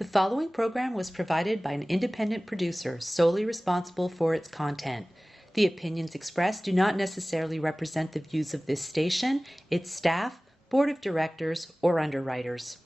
The following program was provided by an independent producer solely responsible for its content. The opinions expressed do not necessarily represent the views of this station, its staff, board of directors, or underwriters.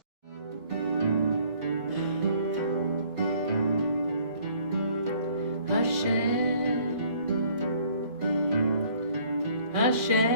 Hashem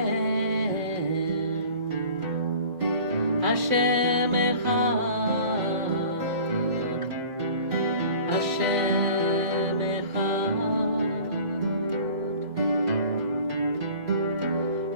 echad, Hashem echad,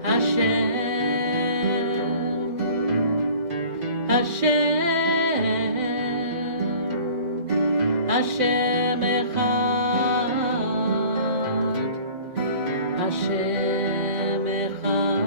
Hashem, Hashem, Hashem echad, Hashem echad.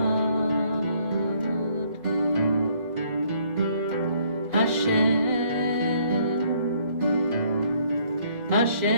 Hashem,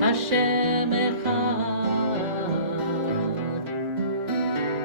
Hashem echad,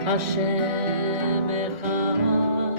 Hashem echad,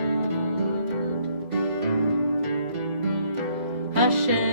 Hashem,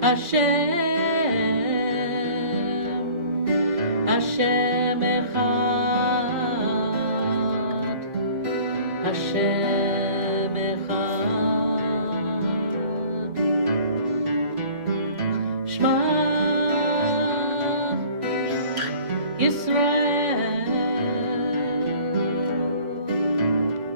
Hashem, Hashem echad, Hashem echad. Shema Yisrael,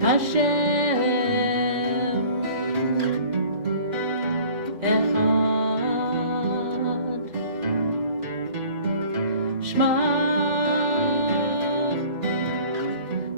Hashem echad. Shema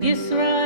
Yisrael,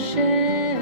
Hashem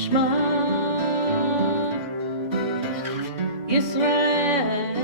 Shema Yisrael,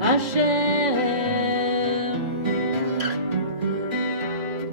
Hashem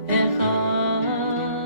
echad.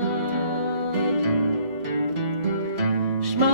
Shema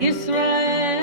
Yisrael,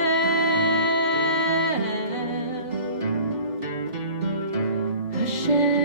Hashem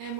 And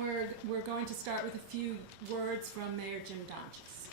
we're going to start with a few words from Mayor Jim Donches.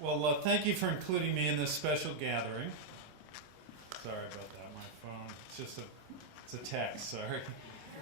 Well, thank you for including me in this special gathering. Sorry about that, my phone. It's a text, sorry.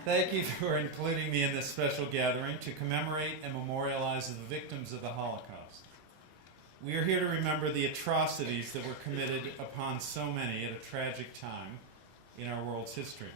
Thank you for including me in this special gathering to commemorate and memorialize the victims of the Holocaust. We are here to remember the atrocities that were committed upon so many at a tragic time in our world's history.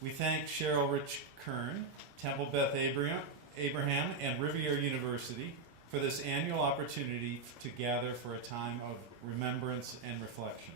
We thank Cheryl Rich Kern, Temple Beth Abraham, and Rivier University for this annual opportunity to gather for a time of remembrance and reflection.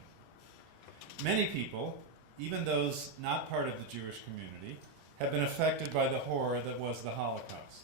Many people, even those not part of the Jewish community, have been affected by the horror that was the Holocaust.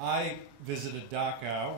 I visited Dachau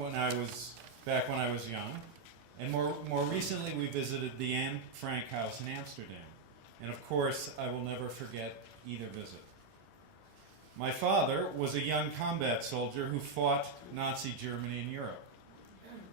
back when I was young, and more recently we visited the Anne Frank House in Amsterdam. And of course, I will never forget either visit. My father was a young combat soldier who fought Nazi Germany in Europe.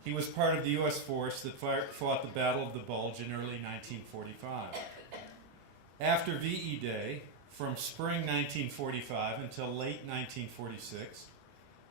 He was part of the U.S. force that fought the Battle of the Bulge in early 1945. After VE Day, from spring 1945 until late 1946,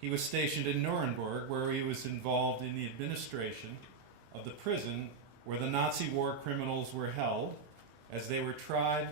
he was stationed in Nuremberg, where he was involved in the administration of the prison where the Nazi war criminals were held as they were tried,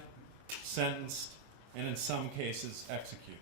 sentenced, and in some cases executed.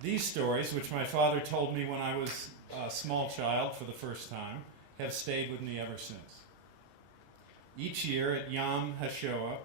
These stories, which my father told me when I was a small child for the first time, have stayed with me ever since. Each year at Yom Hashoah,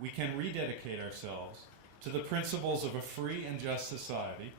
we can rededicate ourselves to the principles of a free and just society,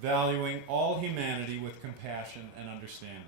valuing all humanity with compassion and understanding.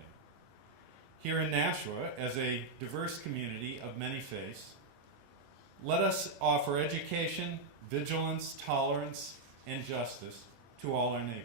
Here in Nashua, as a diverse community of many faiths, let us offer education, vigilance, tolerance, and justice to all our neighbors.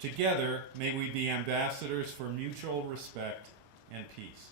Together, may we be ambassadors for mutual respect and peace.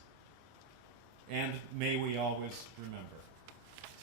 And may we always remember.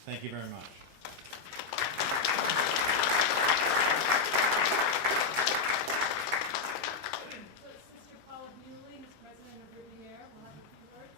Thank you very much. Sister Paula Bewley, who's president of Riviera, will have a few words.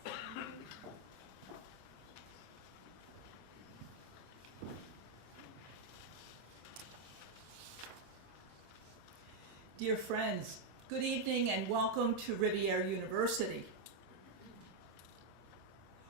Dear friends, good evening and welcome to Riviera University.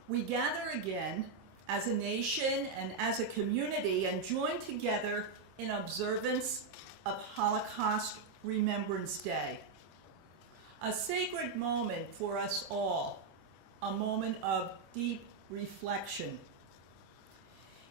We gather again as a nation and as a community and join together in observance of Holocaust Remembrance Day. A sacred moment for us all, a moment of deep reflection.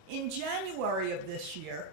In January of this year,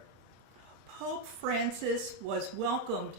Pope Francis was welcomed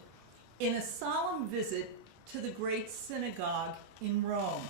in a solemn visit to the Great Synagogue in Rome,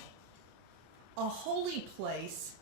a holy place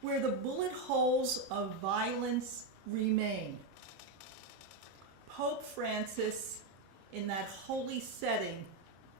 where the bullet holes of violence remain. Pope Francis, in that holy setting,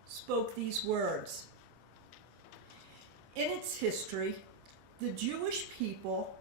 spoke these words. In its history, the Jewish people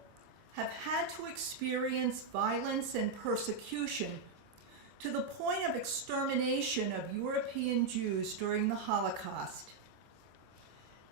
have had to experience violence and persecution to the point of extermination of European Jews during the Holocaust.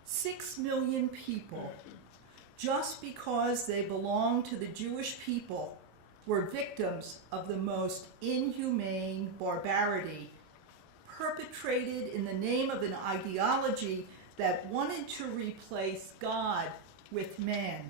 6 million people, just because they belonged to the Jewish people, were victims of the most inhumane barbarity perpetrated in the name of an ideology that wanted to replace God with man.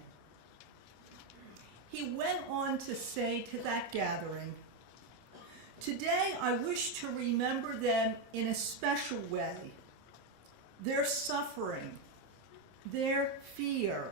He went on to say to that gathering, "Today I wish to remember them in a special way. Their suffering, their fear,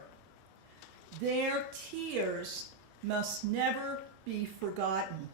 their tears must never be forgotten.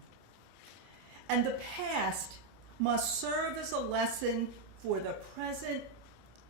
And the past must serve as a lesson for the present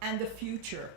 and the future."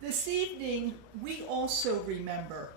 This evening, we also remember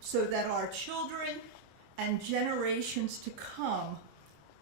so that our children and generations to come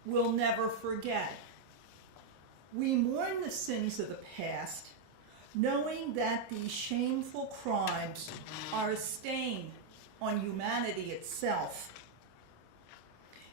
will never forget. We mourn the sins of the past, knowing that these shameful crimes are a stain on humanity itself.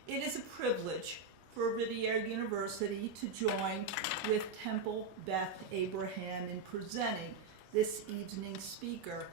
It is a privilege for Riviera University to join with Temple Beth Abraham in presenting this evening's speaker,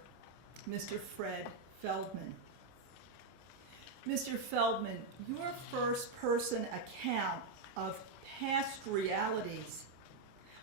Mr. Fred Feldman. Mr. Feldman, your first-person account of past realities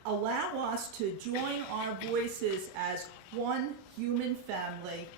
allow us to join our voices as one human family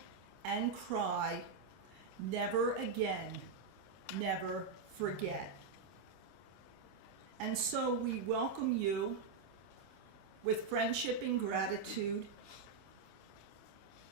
and cry, "Never again, never forget." And so we welcome you with friendship and gratitude,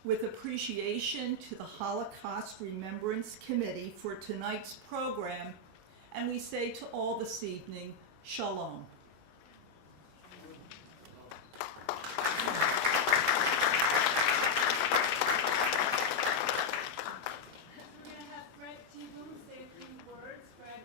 with appreciation to the Holocaust Remembrance Committee for tonight's program, and we say to all this evening, Shalom. We're going to have Fred T-Boom say a few words. Fred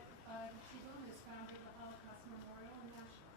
T-Boom is founder of the Holocaust Memorial in Nashua.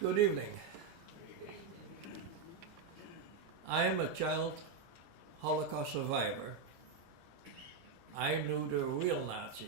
Good evening. I am a child Holocaust survivor. I knew the real Nazis.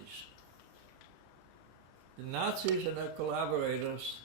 The Nazis and their collaborators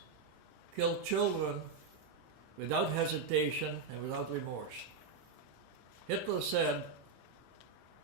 killed children without hesitation and without remorse. Hitler said,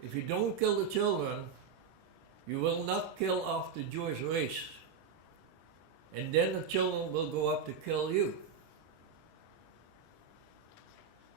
if you don't kill the children, you will not kill off the Jewish race. And then the children will go up to kill you.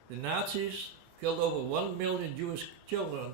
The Nazis killed over 1 million Jewish children,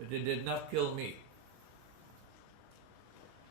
but they did not kill me.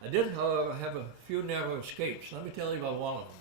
I did, however, have a few narrow escapes. Let me tell you about one of them.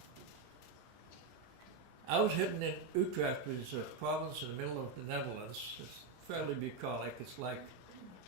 I was hidden in Utrecht, which is a province in the middle of the Netherlands. It's fairly bucolic. It's like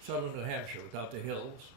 southern New Hampshire without the hills.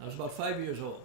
I was about 5 years old.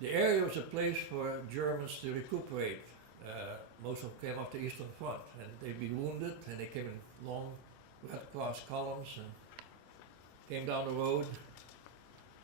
The area was a place for Germans to recuperate. Most of them came off the Eastern Front, and they'd be wounded, and they came in long Red Cross columns and came down the road.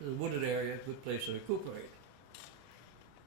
It was a wooded area, a good place to recuperate.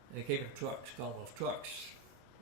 And they came in trucks, column of trucks.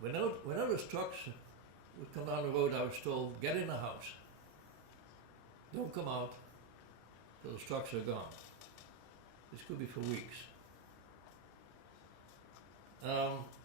When those trucks would come down the road, I was told, get in the house. Don't come out till those trucks are gone. This could be for weeks.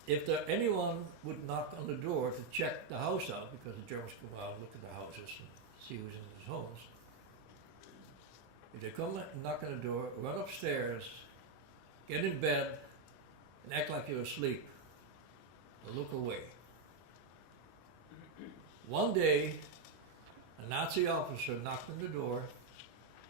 If anyone would knock on the door to check the house out, because the Germans come out and look at the houses and see who's in these homes, if they come and knock on the door, run upstairs, get in bed, and act like you're asleep, and look away. One day, a Nazi officer knocked on the door,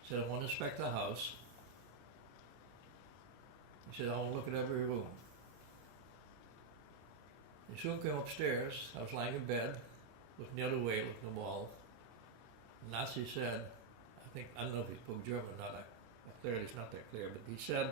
said, I want to inspect the house. He said, I want to look at every room. He soon came upstairs. I was lying in bed, looking the other way, looking at the wall. The Nazi said, I don't know if he spoke German or not, clearly it's not that clear, but he said,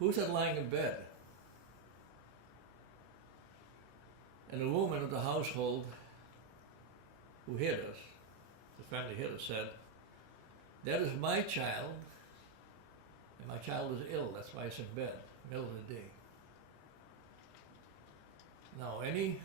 who's that lying in bed? And the woman of the household who hid us, the family hid us, said, that is my child, and my child is ill, that's why it's in bed, middle of the day. Now, any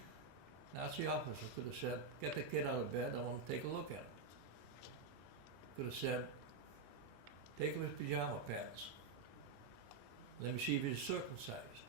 Nazi officer could have said, get the kid out of bed, I want to take a look at him. Could have said, take him his pajama pants. Let me see if he's circumcised.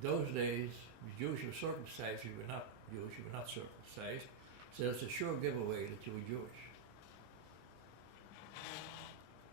In those days, if Jews were circumcised, you were not Jewish, you were not circumcised. So it's a sure giveaway that you were Jewish.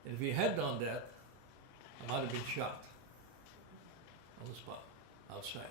And if he had done that, I might have been shot on the spot, outside.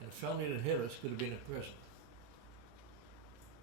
And the family that hit us could have been in prison.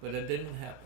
But that didn't happen.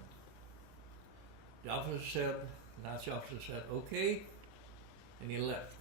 The officer said, the Nazi officer said, okay, and he left.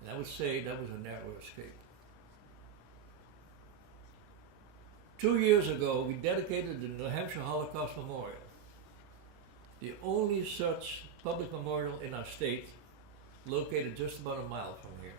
And I would say that was a narrow escape. 2 years ago, we dedicated the New Hampshire Holocaust Memorial, the only such public memorial in our state, located just about a mile from here.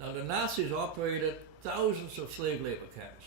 Now, the Nazis operated thousands of slave labor camps,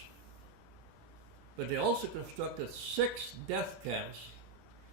but they also constructed 6 death camps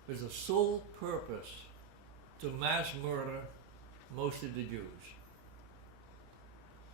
with the sole purpose to mass murder mostly the Jews.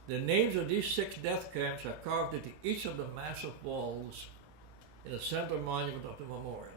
The names of these 6 death camps are carved into each of the massive walls in the center monument of the memorial.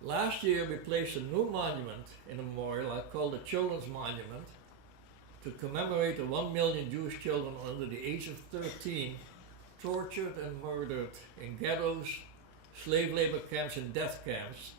Last year, we placed a new monument in the memorial I called the Children's Monument, to commemorate the 1 million Jewish children under the age of 13 tortured and murdered in ghettos, slave labor camps, and death camps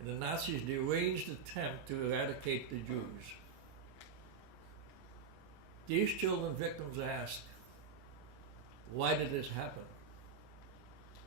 in the Nazis' deranged attempt to eradicate the Jews. These children victims ask, why did this happen?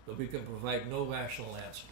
But we can provide no rational answer.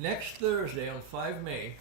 Next Thursday on 5 May,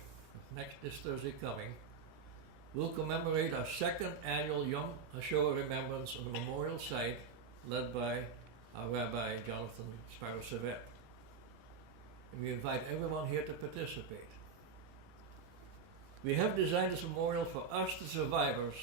this Thursday coming, we'll commemorate our 2nd annual Yom Hashoah Remembrance on the memorial site led by our Rabbi Jonathan Sparrow-Savet. And we invite everyone here to participate. We have designed this memorial for us, the survivors,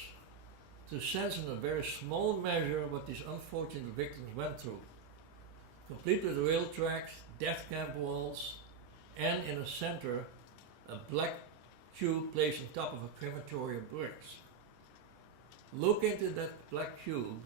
to sense in a very small measure what these unfortunate victims went through, complete with rail tracks, death camp walls, and in the center, a black cube placed on top of a crematory of bricks. Look into that black cube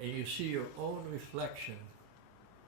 and you see your own reflection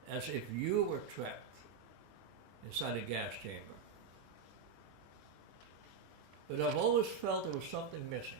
as if you were trapped inside a gas chamber. But I've always felt there was something missing.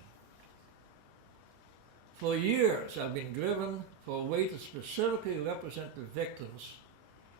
For years, I've been driven for a way to specifically represent the victims,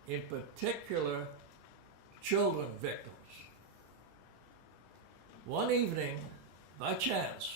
in particular, children victims. One evening, by chance,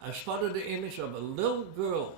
I spotted the image of a little girl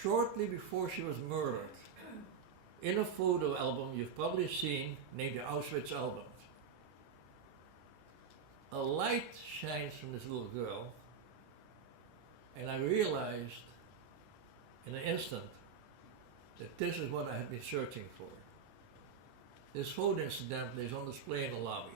shortly before she was murdered in a photo album you've probably seen named the Auschwitz album. A light shines from this little girl, and I realized in an instant that this is what I had been searching for. This photo, incidentally, is on display in the lobby.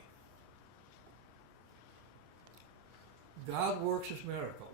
God works his miracles.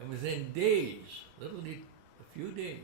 And within days, literally a few days,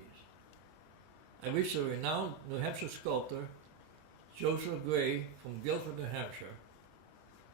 I reached a renowned New Hampshire sculptor, Joseph Gray from Guilford, New Hampshire,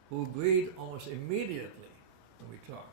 who agreed almost immediately when we talked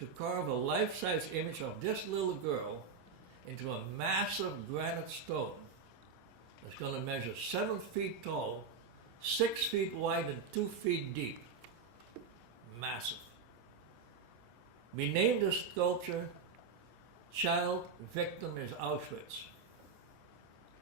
to carve a life-size image of this little girl into a massive granite stone that's going to measure 7 feet tall, 6 feet wide, and 2 feet deep. Massive. We named this sculpture Child Victim is Auschwitz,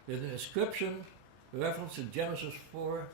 with an inscription reference to Genesis 4,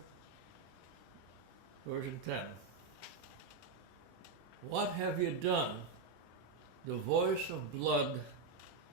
version 10. What have you done? The voice of blood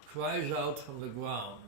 cries out from the ground.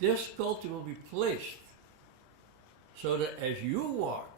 This sculpture will be placed so that as you walk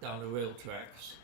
down the rail tracks,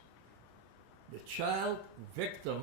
the child victim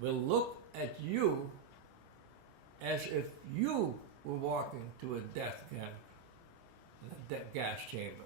will look at you as if you were walking to a death camp in a gas chamber,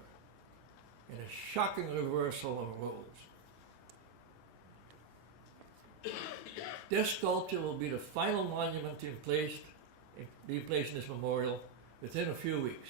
in a shocking reversal of roles. This sculpture will be the final monument to be placed in this memorial within a few weeks.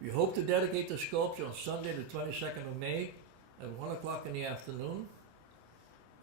We hope to dedicate the sculpture on Sunday the 22nd of May at 1 o'clock in the afternoon,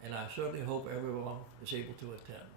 and I certainly hope everyone is able to attend.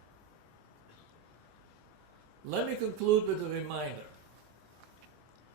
Let me conclude with a reminder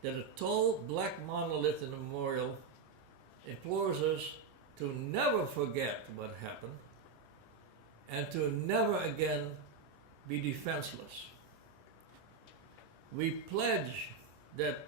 that a tall black monolith in the memorial implores us to never forget what happened and to never again be defenseless. We pledge that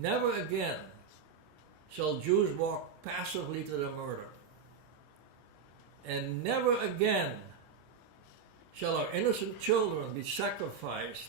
never again shall Jews walk passively to their murder, and never again shall our innocent children be sacrificed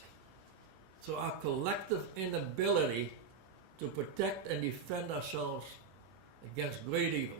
through our collective inability to protect and defend ourselves against great evil.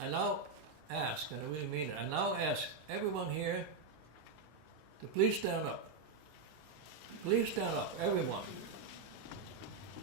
I now ask, and I really mean it, I now ask everyone here to please stand up. Please stand up, everyone.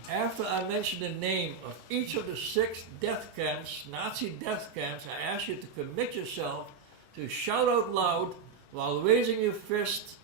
After I mention the name of each of the 6 death camps, Nazi death camps, I ask you to commit yourself to shout out loud while raising your fist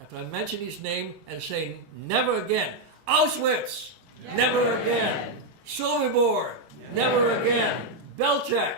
after I mention his name and say, never again. Auschwitz, never again. Sobibor, never again. Belchak,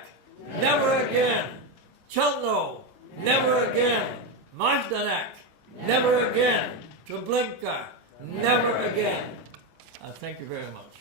never again. Chelno, never again. Majdanek, never again. Treblinka, never again. Thank you very much.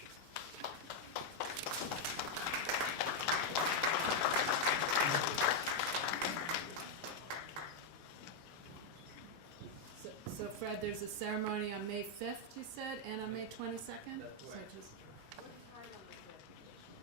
So Fred, there's a ceremony on May 5th, you said, and on May 22nd? That's So right. just,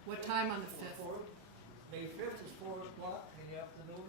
what time on the 5th? May 5th is 4 o'clock in the afternoon.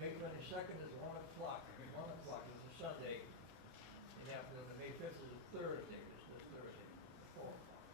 May 22nd is 1 o'clock. 1 o'clock is a Sunday in the afternoon. And May 5th is a Thursday. It's this Thursday, 4 o'clock.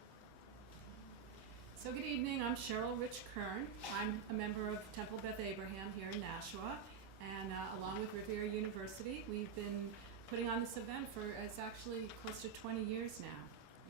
So good evening, I'm Cheryl Rich Kern. I'm a member of Temple Beth Abraham here in Nashua, and along with Riviera University, we've been putting on this event for, it's actually close to 20 years now.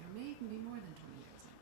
It may even be more than 20 years now.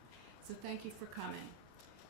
So thank you for coming.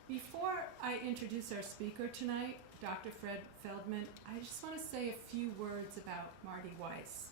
Before I introduce our speaker tonight, Dr. Fred Feldman, I just want to say a few words about Marty Weiss.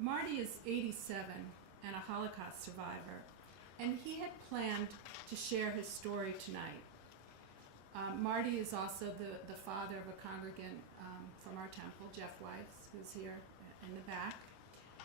Marty is 87 and a Holocaust survivor, and he had planned to share his story tonight. Marty is also the father of a congregant from our temple, Jeff Weiss, who's here in the back.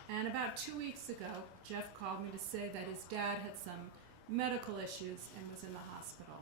And about 2 weeks ago, Jeff called me to say that his dad had some medical issues and was in the hospital.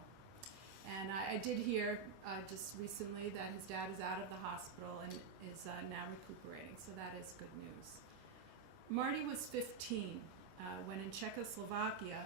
And I did hear just recently that his dad is out of the hospital and is now recuperating, so that is good news. Marty was 15 when in Czechoslovakia,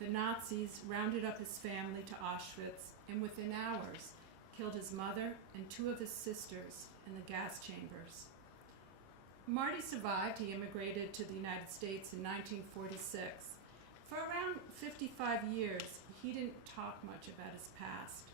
the Nazis rounded up his family to Auschwitz and within hours killed his mother and 2 of his sisters in the gas chambers. Marty survived. He immigrated to the United States in 1946. For around 55 years, he didn't talk much about his past.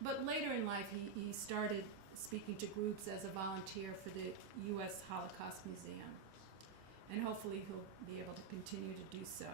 But later in life, he started speaking to groups as a volunteer for the U.S. Holocaust Museum. And hopefully he'll be able to continue to do so.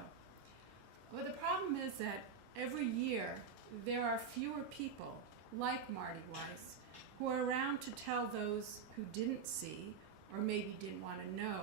But the problem is that every year, there are fewer people like Marty Weiss who are around to tell those who didn't see or maybe didn't want to know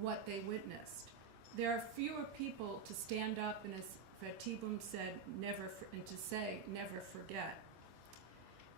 what they witnessed. There are fewer people to stand up and, as Vertibum said, and to say, never forget.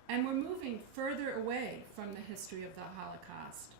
And we're moving further away from the history of the Holocaust.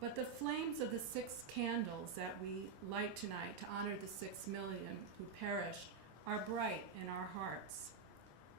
But the flames of the 6 candles that we light tonight to honor the 6 million who perished are bright in our hearts.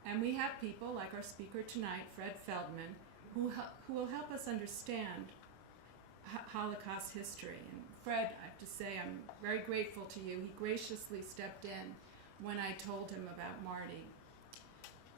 And we have people like our speaker tonight, Fred Feldman, who will help us understand Holocaust history. And Fred, I have to say, I'm very grateful to you. He graciously stepped in when I told him about Marty.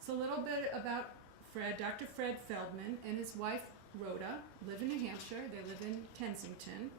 So a little bit about Fred. Dr. Fred Feldman and his wife, Rhoda, live in New Hampshire. They live in Kensington.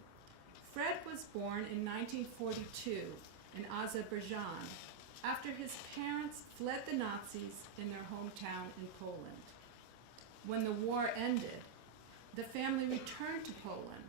Fred was born in 1942 in Azerbaijan after his parents fled the Nazis in their hometown in Poland. When the war ended, the family returned to Poland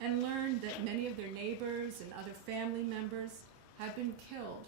and learned that many of their neighbors and other family members had been killed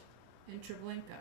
in Treblinka.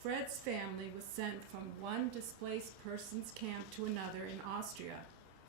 Fred's family was sent from one displaced persons camp to another in Austria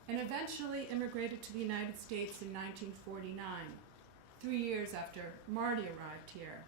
and eventually immigrated to the United States in 1949, 3 years after Marty arrived here.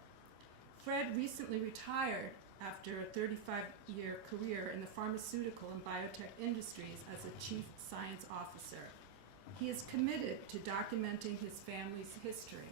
Fred recently retired after a 35-year career in the pharmaceutical and biotech industries as a chief science officer. He is committed to documenting his family's history,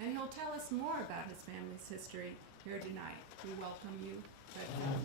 and he'll tell us more about his family's history here tonight. We welcome you, Fred Feldman.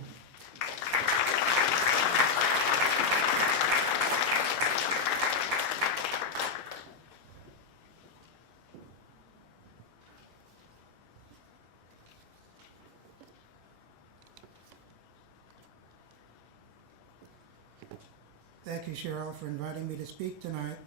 Thank you, Cheryl, for inviting me to speak tonight.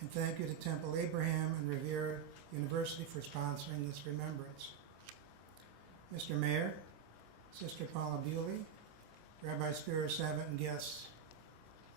And thank you to Temple Abraham and Revere University for sponsoring this remembrance. Mr. Mayor, Sister Paula Bewley, Rabbi Spiro Savant, and guests,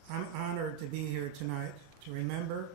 I'm honored to be here tonight to remember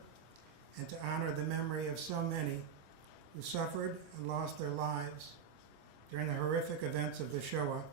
and to honor the memory of so many who suffered and lost their lives during the horrific events of the Shoah,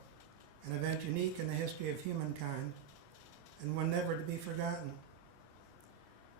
an event unique in the history of humankind and one never to be forgotten.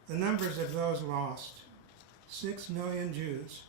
The numbers of those lost, 6 million Jews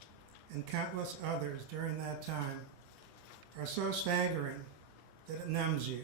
and countless others during that time, are so staggering that it numbs you,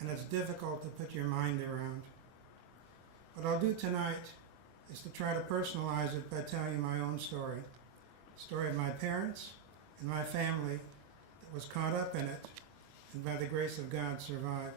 and it's difficult to put your mind around. What I'll do tonight is to try to personalize it by telling you my own story, the story of my parents and my family that was caught up in it and by the grace of God survived.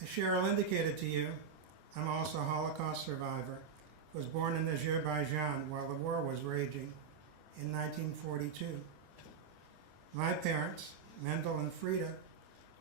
As Cheryl indicated to you, I'm also a Holocaust survivor. I was born in Azerbaijan while the war was raging in 1942. My parents, Mendel and Frida,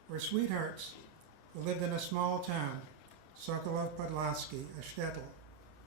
were sweethearts who lived in a small town, Sokolov Podlaski, a shtetl,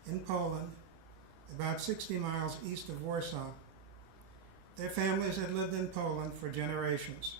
in Poland, about 60 miles east of Warsaw. Their families had lived in Poland for generations,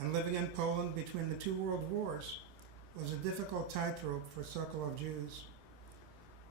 and living in Poland between the 2 world wars was a difficult tightrope for Sokolov Jews.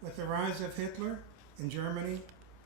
With the rise of Hitler in Germany,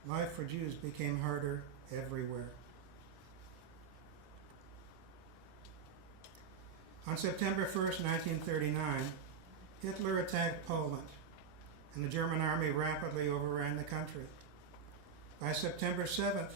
life for Jews became harder everywhere. On September 1st, 1939, Hitler attacked Poland, and the German army rapidly overran the country. By September 7th,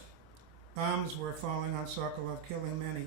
bombs were falling on Sokolov, killing many.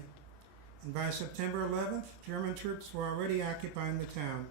And by September 11th, German troops were already occupying the town.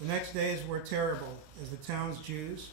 The next days were terrible, as the town's Jews,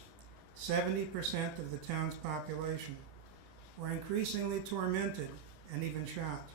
70% of the town's population, were increasingly tormented and even shot.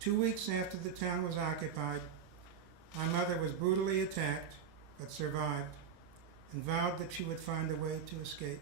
2 weeks after the town was occupied, my mother was brutally attacked, but survived, and vowed that she would find a way to escape.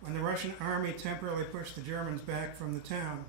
When the Russian army temporarily pushed the Germans back from the town,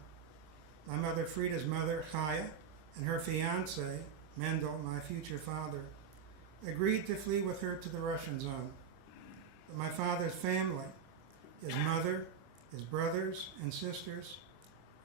my mother Frida's mother, Chaya, and her fiancé, Mendel, my future father, agreed to flee with her to the Russian zone. But my father's family, his mother, his brothers and sisters,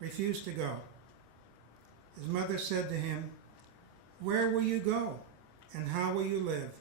refused to go. His mother said to him, "Where will you go, and how will you live?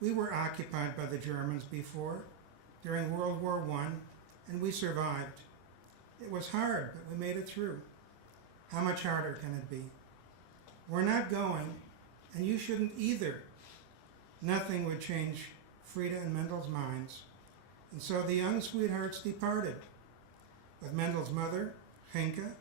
We were occupied by the Germans before, during World War I, and we survived. It was hard, but we made it through. How much harder can it be? We're not going, and you shouldn't either." Nothing would change Frida and Mendel's minds, and so the young sweethearts departed, with Mendel's mother, Henke,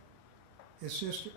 his sister,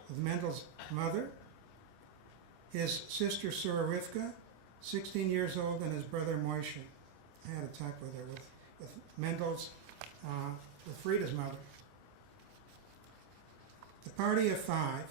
his sister Surarivka, 16 years old, and his brother Moishe. I had a talk with her, with Frida's mother. The party of five,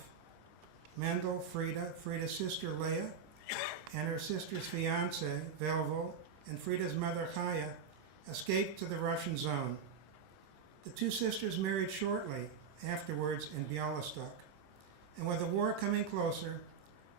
Mendel, Frida, Frida's sister Leah, and her sister's fiancé, Velvo, and Frida's mother Chaya, escaped to the Russian zone. The two sisters married shortly afterwards in Bialystok, and with the war coming closer,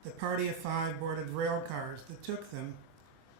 the party of five boarded rail cars that took them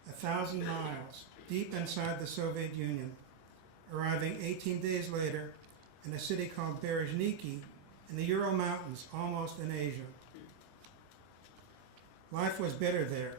1,000 miles deep inside the Soviet Union, arriving 18 days later in a city called Berezhniki in the Ural Mountains, almost in Asia. Life was bitter there,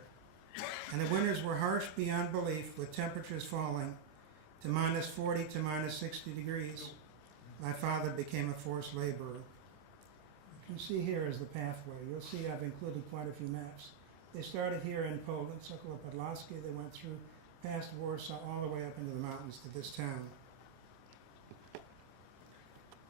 and the winters were harsh beyond belief, with temperatures falling to -40 to -60 degrees. My father became a forced laborer. You can see here is the pathway. You'll see I've included quite a few maps. They started here in Poland, Sokolov Podlaski. They went through past Warsaw all the way up into the mountains to this town.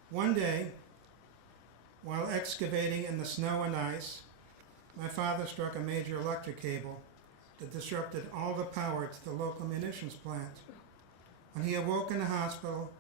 One day, while excavating in the snow and ice, my father struck a major electric cable that disrupted all the power to the local munitions plant. When he awoke in the hospital,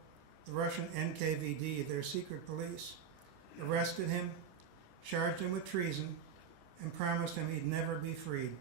the Russian NKVD, their secret police, arrested him, charged him with treason, and promised him he'd never be freed.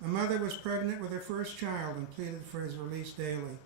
My mother was pregnant with her first child and pleaded for his release daily.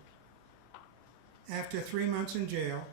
After 3 months in jail,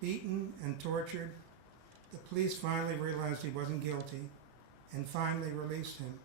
beaten and tortured, the police finally realized he wasn't guilty and finally released him.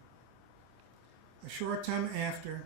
A short time after,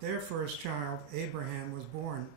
their first child, Abraham, was born.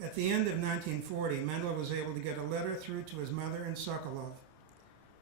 At the end of 1940, Mendel was able to get a letter through to his mother in Sokolov,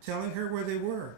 telling her where they were,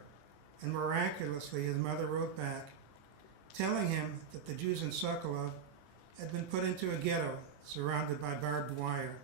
and miraculously his mother wrote back, telling him that the Jews in Sokolov had been put into a ghetto surrounded by barbed wire.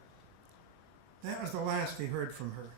That was the last he heard from her.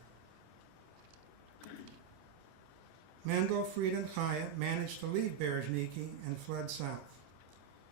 Mendel, Frida, and Chaya managed to leave Berezhniki and fled south.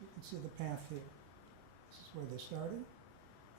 You can see the path here. This is where they started,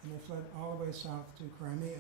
and they fled all the way south to Crimea.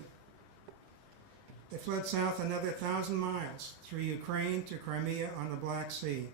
They fled south another 1,000 miles through Ukraine to Crimea on the Black Sea.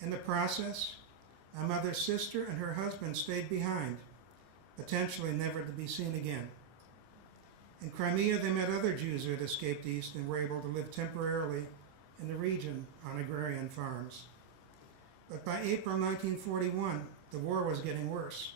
In the process, my mother's sister and her husband stayed behind, potentially never to be seen again. In Crimea, they met other Jews who had escaped east and were able to live temporarily in the region on agrarian farms. But by April 1941, the war was getting worse.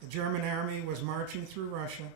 The German army was marching through Russia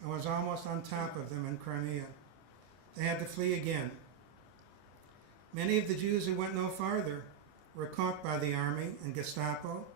and was almost on top of them in Crimea. They had to flee again. Many of the Jews who went no farther were caught by the army and Gestapo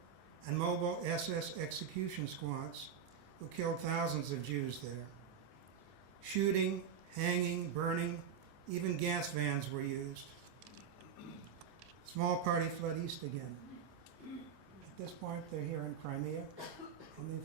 and mobile SS execution squads who killed thousands of Jews there. Shooting, hanging, burning, even gas vans were used. Small party fled east again. At this point, they're here in Crimea, and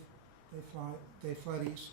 they fled east.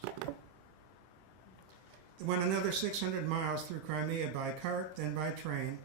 They went another 600 miles through Crimea by cart, then by train,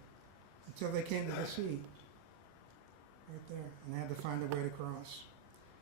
until they came to the sea, right there, and they had to find a way to cross.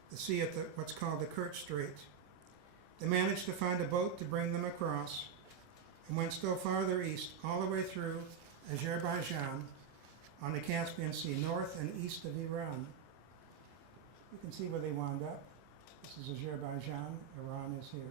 The sea at what's called the Kerch Strait. They managed to find a boat to bring them across, and went still farther east, all the way through Azerbaijan, on the Caspian Sea, north and east of Iran. You can see where they wound up. This is Azerbaijan, Iran is here.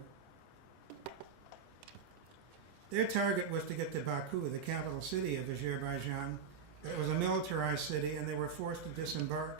Their target was to get to Baku, the capital city of Azerbaijan, but it was a militarized city and they were forced to disembark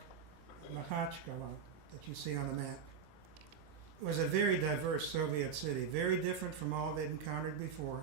at Makhachkala, that you see on the map. It was a very diverse Soviet city, very different from all they'd encountered before,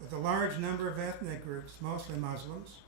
with a large number of ethnic groups, mostly Muslims.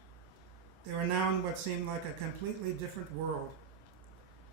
They were now in what seemed like a completely different world.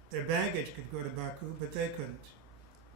Their baggage could go to Baku, but they couldn't.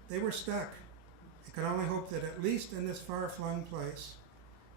They were stuck. They could only hope that at least in this far-flung place,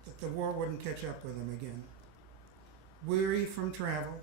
that the war wouldn't catch up with them again. Weary from travel,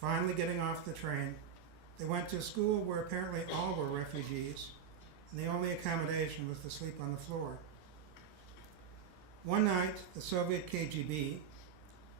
finally getting off the train, they went to a school where apparently all were refugees, and the only accommodation was to sleep on the floor. One night, the Soviet KGB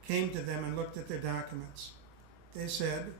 came to them and looked at their documents. They said,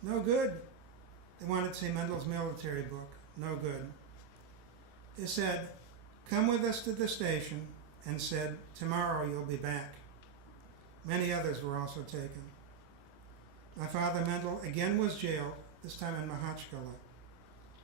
"No good." They wanted to see Mendel's military book. No good. They said, "Come with us to the station," and said, "Tomorrow you'll be back." Many others were also taken. My father Mendel again was jailed, this time in Makhachkala.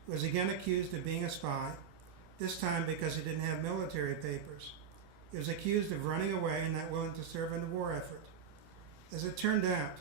He was again accused of being a spy, this time because he didn't have military papers. He was accused of running away and not willing to serve in the war effort. As it turned out,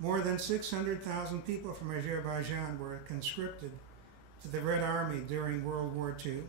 more than 600,000 people from Azerbaijan were conscripted to the Red Army during World War II,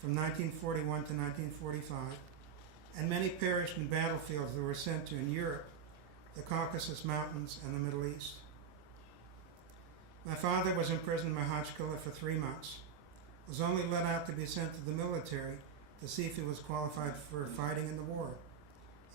from 1941 to 1945, and many perished in battlefields that were sent to in Europe, the Caucasus Mountains, and the Middle East. My father was imprisoned in Makhachkala for 3 months, was only let out to be sent to the military to see if he was qualified for fighting in the war.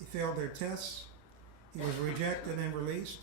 He failed their tests, he was rejected and released.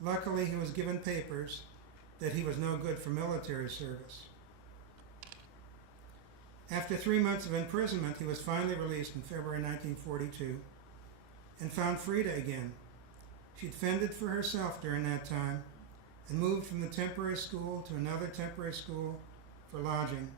Luckily, he was given papers that he was no good for military service. After 3 months of imprisonment, he was finally released in February 1942 and found Frida again. She'd fended for herself during that time and moved from the temporary school to another temporary school for lodging.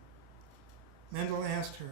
Mendel asked her,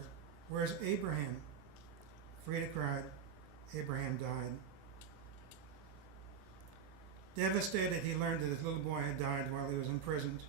"Where's Abraham?" Frida cried, "Abraham died." Devastated, he learned that his little boy had died while he was imprisoned.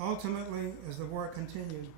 Ultimately, as the war continued,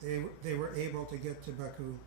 they were able to get to Baku.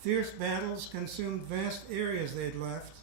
Fierce battles consumed vast areas they'd left,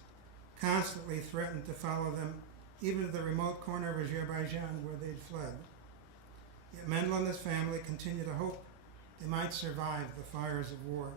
constantly threatened to follow them even to the remote corner of Azerbaijan where they'd fled. Yet Mendel and his family continued to hope they might survive the fires of war.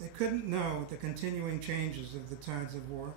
They couldn't know the continuing changes of the tides of war.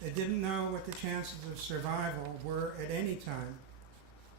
They didn't know what the chances of survival were at any time,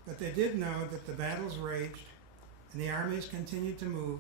but they did know that the battles raged and the armies continued to move,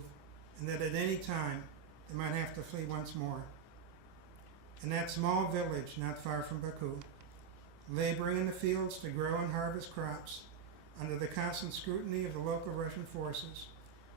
and that at any time they might have to flee once more. In that small village not far from Baku, laboring in the fields to grow and harvest crops under the constant scrutiny of the local Russian forces,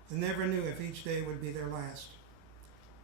they never knew if each day would be their last.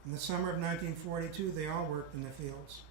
In the summer of 1942, they all worked in the fields.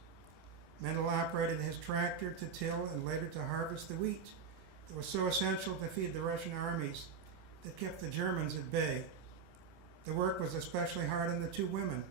Mendel operated his tractor to till and later to harvest the wheat that was so essential to feed the Russian armies that kept the Germans at bay. The work was especially hard on the 2 women,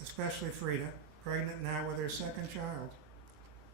especially Frida, pregnant now with her 2nd child.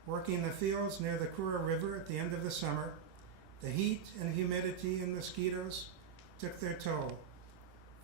Working in the fields near the Kura River at the end of the summer, the heat and humidity and mosquitoes took their toll.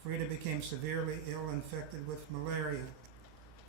Frida became severely ill, infected with malaria,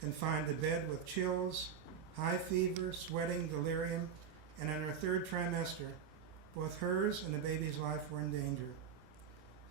confined to bed with chills, high fever, sweating, delirium, and in her 3rd trimester, both hers and the baby's life were in danger.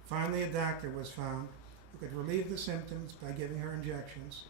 Finally, a doctor was found who could relieve the symptoms by giving her injections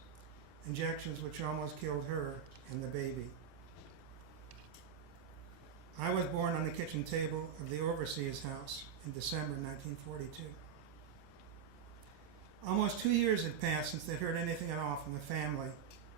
which almost killed her and the baby. I was born on the kitchen table of the overseer's house in December 1942. Almost 2 years had passed since they'd heard anything at all from the family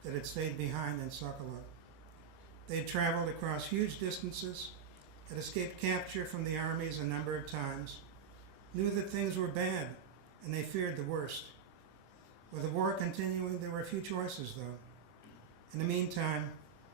that had stayed behind in Sokolov. They'd traveled across huge distances, had escaped capture from the armies a number of times, knew that things were bad, and they feared the worst. With the war continuing, there were few choices, though. In the meantime,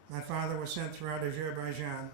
my father was sent throughout Azerbaijan,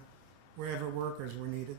wherever workers were needed.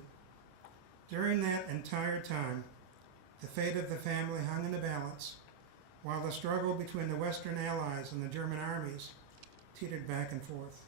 During that entire time, the fate of the family hung in the balance, while the struggle between the Western Allies and the German armies teetered back and forth.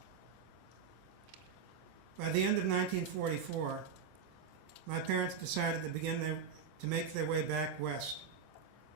By the end of 1944, my parents decided to make their way back west.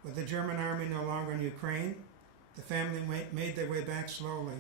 With the German army no longer in Ukraine, the family made their way back slowly.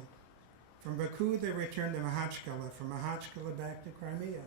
From Baku, they returned to Makhachkala, from Makhachkala back to Crimea.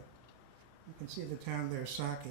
You can see the town there, Saki.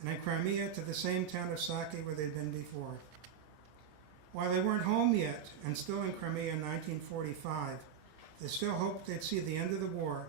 And in Crimea to the same town of Saki where they'd been before. While they weren't home yet, and still in Crimea in 1945, they still hoped they'd see the end of the war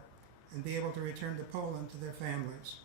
and be able to return to Poland to their families.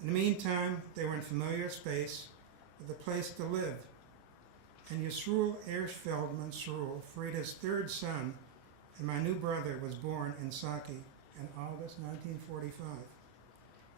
In the meantime, they were in familiar space with a place to live. And Yisroel Ershfeld Mansour, Frida's third son, and my new brother was born in Saki in August 1945.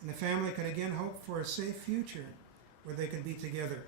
And the family could again hope for a safe future where they could be together.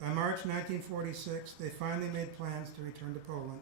By March 1946, they finally made plans to return to Poland,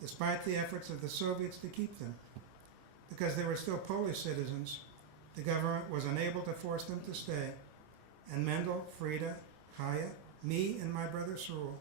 despite the efforts of the Soviets to keep them. Because they were still Polish citizens, the government was unable to force them to stay, and Mendel, Frida, Kaya, me, and my brother Srul,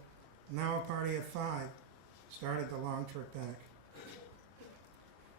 now a party of 5, started the long trip back.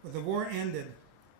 But the war ended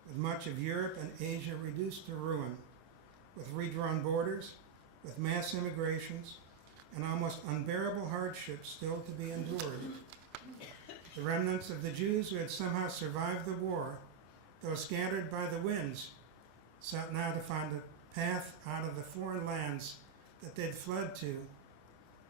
with much of Europe and Asia reduced to ruin, with redrawn borders, with mass immigrations, and almost unbearable hardships still to be endured. The remnants of the Jews who had somehow survived the war, though scattered by the winds, sought now to find a path out of the foreign lands that they'd fled to,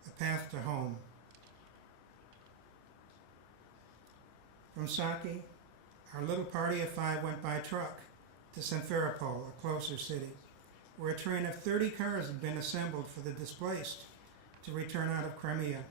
a path to home. From Saki, our little party of 5 went by truck to Simferopol, a closer city, where a train of 30 cars had been assembled for the displaced to return out of Crimea.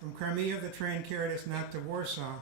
From Crimea, the train carried us not to Warsaw,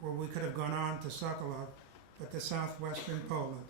where we could have gone on to Sokolov, but to southwestern Poland.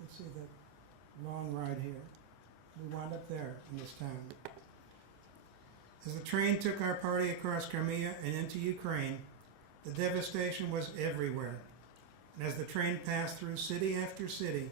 Let's see the long ride here. We wound up there in this town. As the train took our party across Crimea and into Ukraine, the devastation was everywhere. And as the train passed through city after city,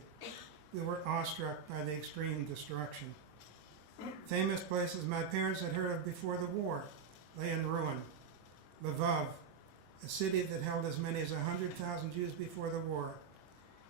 we were awestruck by the extreme destruction. Famous places my parents had heard of before the war lay in ruin. Lvov, a city that held as many as 100,000 Jews before the war,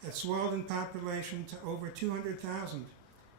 had swelled in population to over 200,000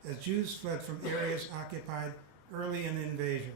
as Jews fled from areas occupied early in the invasion.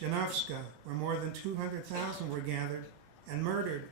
Janovska, where more than 200,000 were gathered and murdered,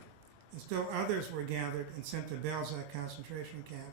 and still others were gathered and sent to Belzec concentration camp,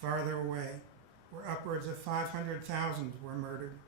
farther away, where upwards of 500,000 were murdered.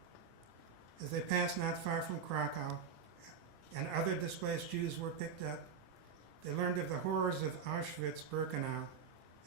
As they passed not far from Krakow, and other displaced Jews were picked up, they learned of the horrors of Auschwitz-Birkenau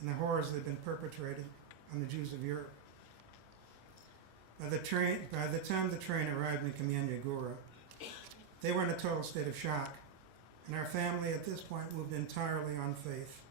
and the horrors that had been perpetrated on the Jews of Europe. By the time the train arrived in Kamienna Gora, they were in a total state of shock, and our family at this point moved entirely on faith,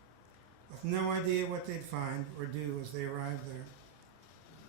with no idea what they'd find or do as they arrived there.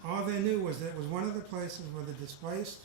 All they knew was that it was one of the places where the displaced,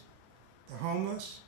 the homeless,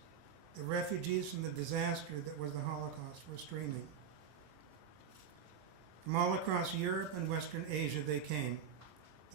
the refugees from the disaster that was the Holocaust were streaming. From all across Europe and Western Asia they came,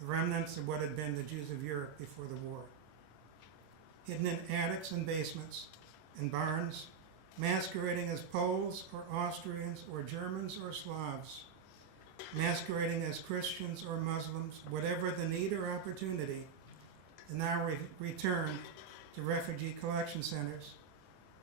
the remnants of what had been the Jews of Europe before the war. Hidden in attics and basements, in barns, masquerading as Poles or Austrians or Germans or Slavs, masquerading as Christians or Muslims, whatever the need or opportunity, they now returned to refugee collection centers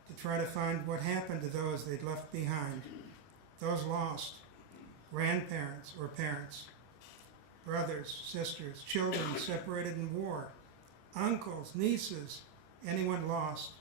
to try to find what happened to those they'd left behind, those lost, grandparents or parents, brothers, sisters, children separated in war, uncles, nieces, anyone lost,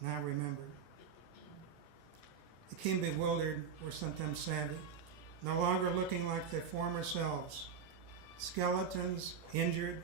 now remembered. They came bewildered or sometimes savvy, no longer looking like their former selves, skeletons, injured,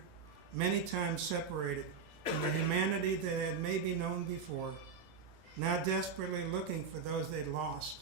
many times separated from the humanity they had maybe known before, now desperately looking for those they'd lost,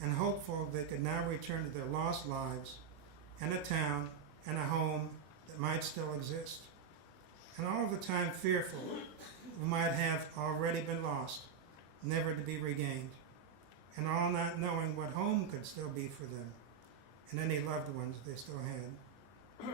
and hopeful they could now return to their lost lives and a town and a home that might still exist, and all the time fearful who might have already been lost never to be regained, and all not knowing what home could still be for them and any loved ones they still had.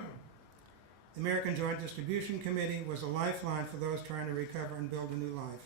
The American Joint Distribution Committee was a lifeline for those trying to recover and build a new life.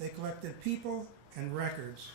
They collected people and records.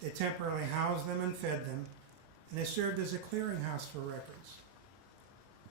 They temporarily housed them and fed them, and they served as a clearinghouse for records.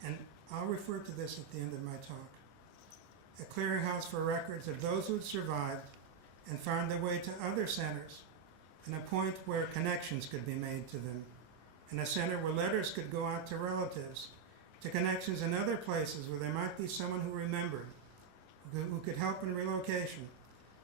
And I'll refer to this at the end of my talk. A clearinghouse for records of those who had survived and found their way to other centers, and a point where connections could be made to them, and a center where letters could go out to relatives, to connections in other places where there might be someone who remembered, who could help in relocation,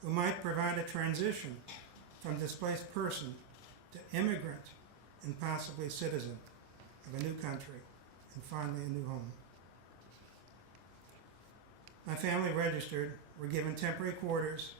who might provide a transition from displaced person to immigrant and possibly citizen of a new country, and finally a new home. My family registered, were given temporary quarters,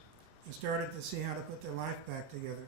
and started to see how to put their life back together.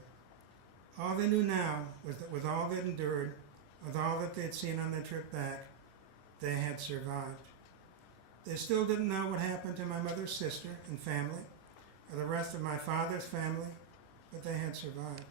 All they knew now was that with all they'd endured, with all that they'd seen on their trip back, they had survived. They still didn't know what happened to my mother's sister and family, or the rest of my father's family, but they had survived.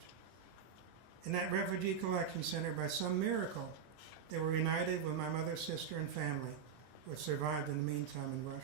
In that refugee collection center, by some miracle, they were united with my mother's sister and family, who had survived in the meantime in Russia.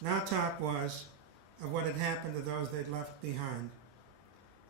Now talk was of what had happened to those they'd left behind.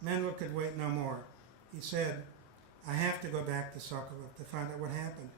Mendel could wait no more. He said, I have to go back to Sokolov to find out what happened.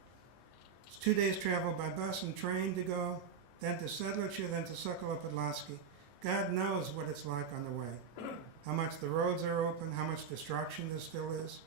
It's 2 days travel by bus and train to go, then to Sedlice, then to Sokolov-Podlasky. God knows what it's like on the way, how much the roads are open, how much destruction there still is.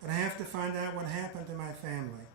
But I have to find out what happened to my family.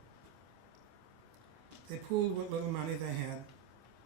They pooled what little money they had.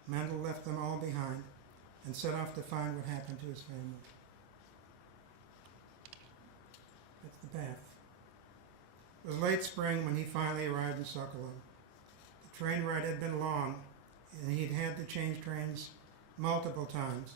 Mendel left them all behind and set off to find what happened to his family. That's the path. It was late spring when he finally arrived in Sokolov. The train ride had been long, and he'd had to change trains multiple times.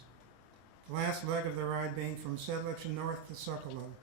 The last leg of the ride being from Sedlice north to Sokolov.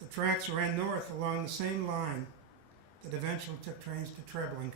The tracks ran north along the same line that eventually took trains to Treblinka.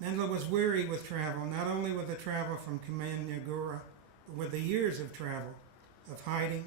Mendel was weary with travel, not only with the travel from Kamenia Gora, but with the years of travel, of hiding,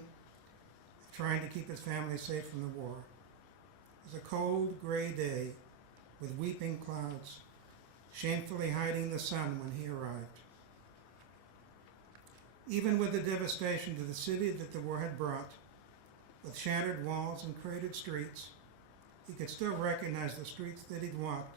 of trying to keep his family safe from the war. It was a cold, gray day with weeping clouds, shamefully hiding the sun when he arrived. Even with the devastation to the city that the war had brought, with shattered walls and cratered streets, he could still recognize the streets that he'd walked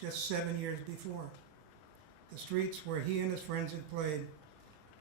just 7 years before. The streets where he and his friends had played,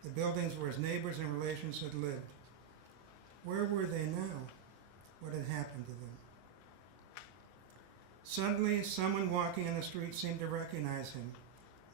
the buildings where his neighbors and relations had lived. Where were they now? What had happened to them? Suddenly, someone walking in the street seemed to recognize him.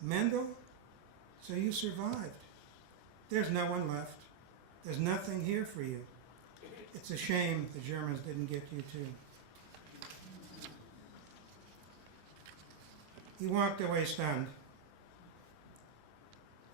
Mendel? So you survived. There's no one left. There's nothing here for you. It's a shame the Germans didn't get you too. He walked away stunned.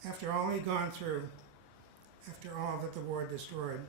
After all he'd gone through, after all that the war destroyed,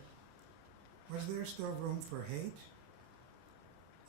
was there still room for hate?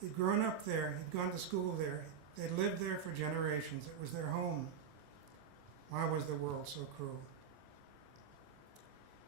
He'd grown up there, he'd gone to school there, they'd lived there for generations, it was their home. Why was the world so cruel?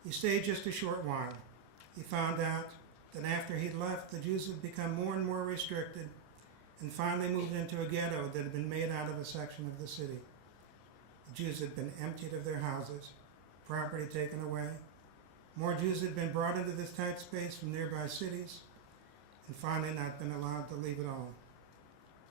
He stayed just a short while. He found out that after he'd left, the Jews had become more and more restricted and finally moved into a ghetto that had been made out of a section of the city. The Jews had been emptied of their houses, property taken away. More Jews had been brought into this tight space from nearby cities, and finally not been allowed to leave at all.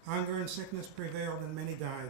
Hunger and sickness prevailed and many died.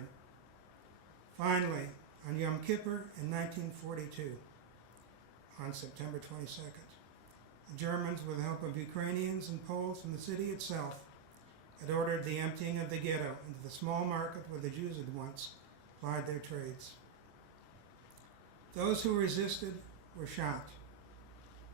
Finally, on Yom Kippur in 1942, on September 22nd, the Germans, with the help of Ukrainians and Poles from the city itself, had ordered the emptying of the ghetto into the small market where the Jews had once plied their trades. Those who resisted were shot.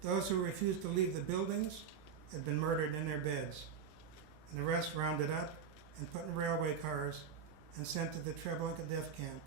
Those who refused to leave the buildings had been murdered in their beds, and the rest rounded up and put in railway cars and sent to the Treblinka death camp,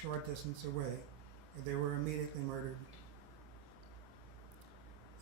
short distance away, where they were immediately murdered.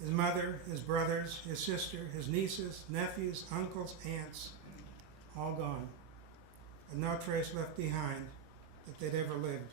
His mother, his brothers, his sister, his nieces, nephews, uncles, aunts, all gone, with no trace left behind that they'd ever lived.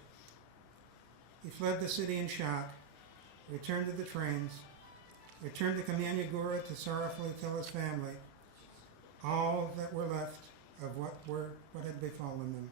He fled the city in shock, returned to the trains, returned to Kamyanya Gora to sorrowfully tell his family all that were left of what had befallen them.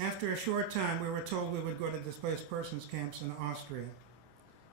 After a short time, we were told we would go to displaced persons camps in Austria.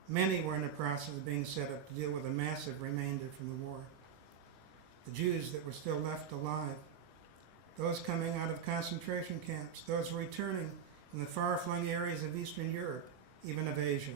Many were in the process of being set up to deal with a massive remainder from the war. The Jews that were still left alive, those coming out of concentration camps, those returning from the far-flung areas of Eastern Europe, even of Asia.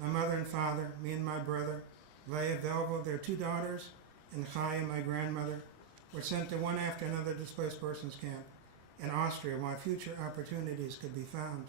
My mother and father, me and my brother, Leah, Velva, their 2 daughters, and Chaya, my grandmother, were sent to one after another displaced persons camp in Austria while future opportunities could be found,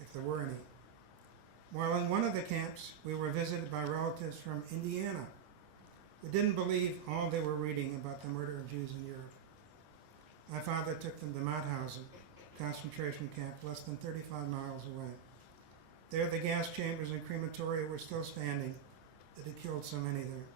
if there were any. While in one of the camps, we were visited by relatives from Indiana who didn't believe all they were reading about the murder of Jews in Europe. My father took them to Mauthausen, concentration camp less than 35 miles away. There the gas chambers and crematoria were still standing that had killed so many there.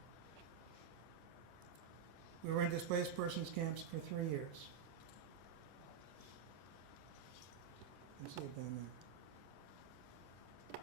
We were in displaced persons camps for 3 years. You can see it down there.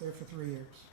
There for 3 years.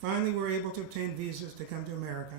Finally, we were able to obtain visas to come to America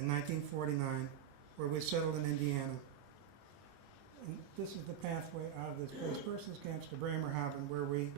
in 1949, where we settled in Indiana. And this is the pathway out of the displaced persons camps to Bremerhaven, where we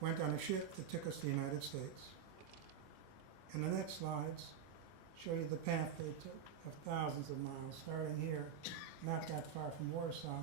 went on a ship that took us to the United States. And the next slides show you the path they took of thousands of miles, starting here, not that far from Warsaw,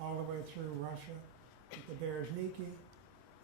all the way through Russia, to Berezhniki,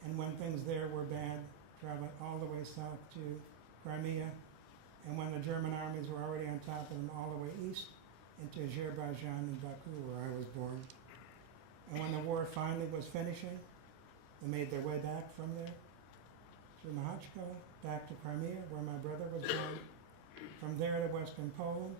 and when things there were bad, traveling all the way south to Crimea, and when the German armies were already on top of them, all the way east into Azerbaijan and Baku, where I was born. And when the war finally was finishing, they made their way back from there, through Mahachkala, back to Crimea, where my brother was born, from there to Western Poland,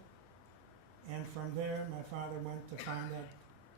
and from there my father went to find out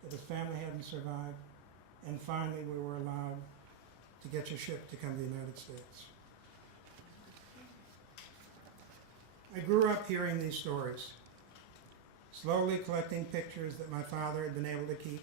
that his family hadn't survived, and finally we were allowed to get your ship to come to the United States. I grew up hearing these stories, slowly collecting pictures that my father had been able to keep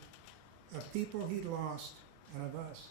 of people he'd lost and of us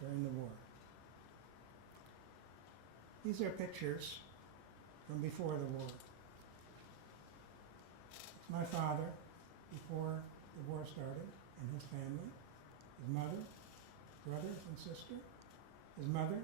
during the war. These are pictures from before the war. It's my father before the war started and his family, his mother, brothers and sister, his mother,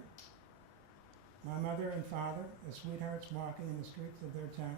my mother and father as sweethearts walking in the streets of their town,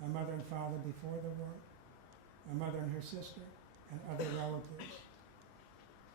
my mother and father before the war, my mother and her sister, and other relatives.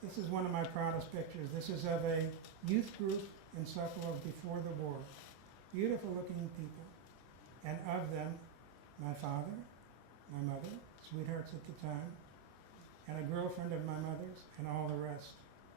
This is one of my proudest pictures. This is of a youth group in Sokolov before the war. Beautiful looking people. And of them, my father, my mother, sweethearts at the time, and a girlfriend of my mother's, and all the rest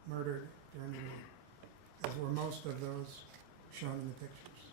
murdered during the war, as were most of those shown in the pictures.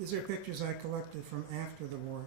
These are pictures I collected from after the war.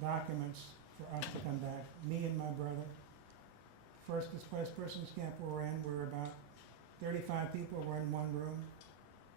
Documents for us to come back, me and my brother. First displaced persons camp we were in, where about 35 people were in one room.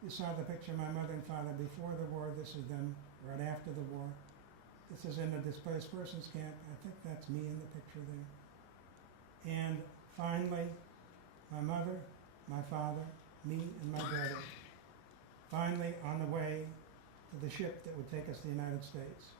You saw the picture of my mother and father before the war. This is them right after the war. This is in the displaced persons camp. I think that's me in the picture there. And finally, my mother, my father, me, and my brother, finally on the way to the ship that would take us to the United States.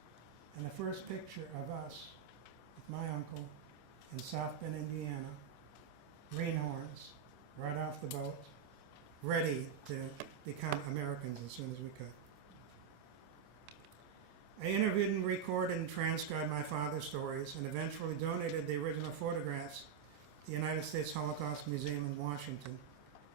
And the first picture of us with my uncle in South Bend, Indiana, greenhorns, right off the boat, ready to become Americans as soon as we could. I interviewed and recorded and transcribed my father's stories and eventually donated the original photographs to the United States Holocaust Museum in Washington,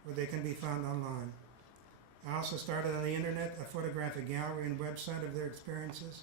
where they can be found online. I also started on the internet a photographic gallery and website of their experiences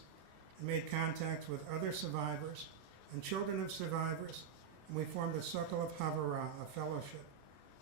and made contacts with other survivors and children of survivors, and we formed a circle of Havara, a fellowship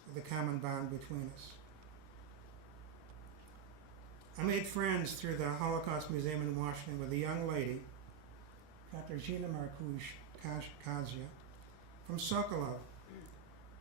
with a common bond between us. I made friends through the Holocaust Museum in Washington with a young lady, Katarzyna Markusz-Kazia, from Sokolov.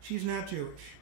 She's not Jewish,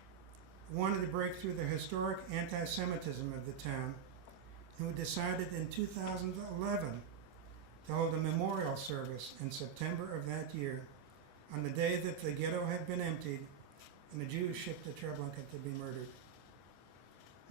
wanted to break through the historic anti-Semitism of the town, who decided in 2011 to hold a memorial service in September of that year, on the day that the ghetto had been emptied and the Jews shipped to Treblinka to be murdered.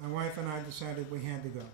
My wife and I decided we had to go.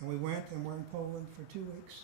And we went and were in Poland for 2 weeks.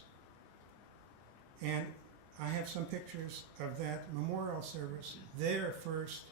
And I have some pictures of that memorial service, their first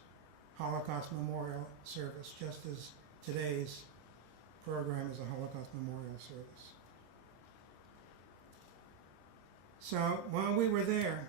Holocaust memorial service, just as today's program is a Holocaust memorial service. So while we were there,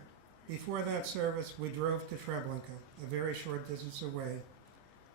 before that service, we drove to Treblinka, a very short distance away,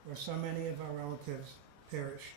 where so many of our relatives perished.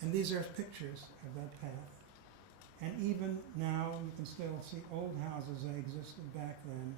And these are pictures of that path. And even now, you can still see old houses that existed back then.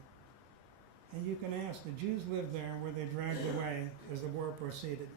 And you can ask, the Jews lived there where they dragged away as the war proceeded.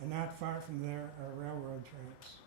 And not far from there are railroad tracks.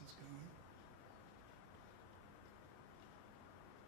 This is going.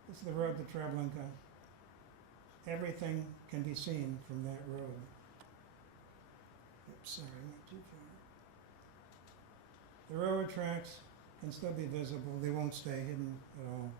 This is the road to Treblinka. Everything can be seen from that road. Oops, sorry, I went too far. The railroad tracks can still be visible. They won't stay hidden at all.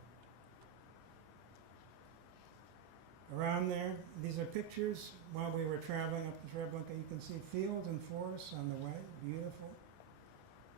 Around there, these are pictures while we were traveling up to Treblinka. You can see fields and forests on the way. Beautiful,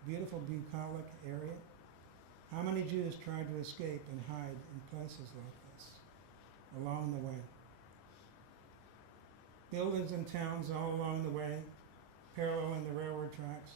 beautiful bucolic area. How many Jews tried to escape and hide in places like this along the way? Buildings and towns all along the way, paralleling the railroad tracks.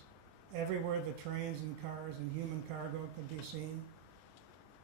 Everywhere the trains and cars and human cargo could be seen.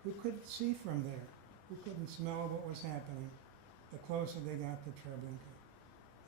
Who could see from there? Who couldn't smell what was happening the closer they got to Treblinka?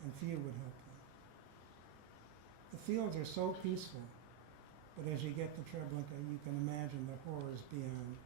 And few would help them. The fields are so peaceful, but as you get to Treblinka, you can imagine the horrors beyond,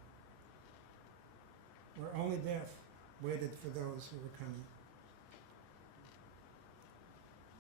where only death waited for those who were coming.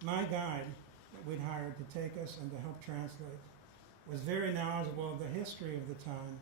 My guide that we'd hired to take us and to help translate was very knowledgeable of the history of the time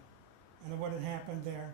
and of what had happened there.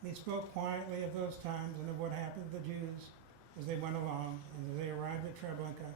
And he spoke quietly of those times and of what happened to the Jews as they went along and as they arrived at Treblinka,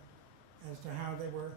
as to how they were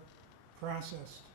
processed.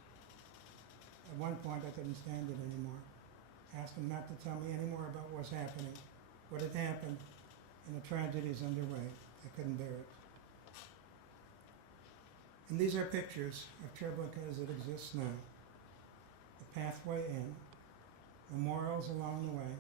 At one point I couldn't stand it anymore. Asked him not to tell me any more about what was happening, what had happened, and the tragedies underway. I couldn't bear it. And these are pictures of Treblinka as it exists now. The pathway in, memorials along the way,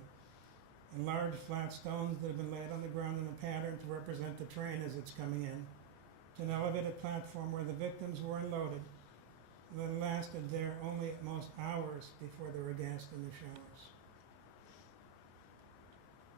and large flat stones that have been laid on the ground in a pattern to represent the train as it's coming in, to an elevated platform where the victims were unloaded, and that lasted there only at most hours before they were gassed in the showers.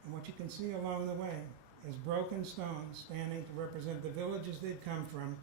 And what you can see along the way is broken stones standing to represent the villages they'd come from,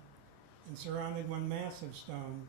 and surrounding one massive stone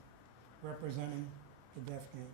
representing the death camp.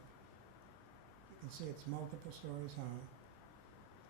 You can see it's multiple stories high.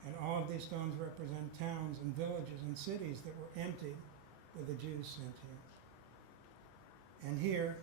And all of these stones represent towns and villages and cities that were emptied where the Jews sent here. And here,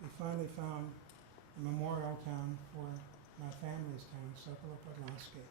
we finally found a memorial town for my family's town, Sokola Podlaski.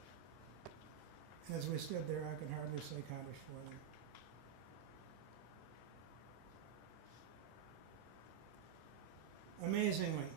And as we stood there, I could hardly say Kaddish for them. Amazingly,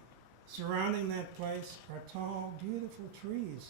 surrounding that place are tall, beautiful trees,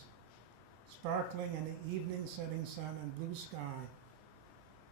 sparkling in the evening setting sun and blue sky,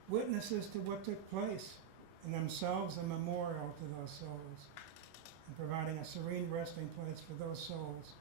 witnesses to what took place, and themselves a memorial to those souls, and providing a serene resting place for those souls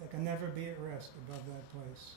that can never be at rest above that place.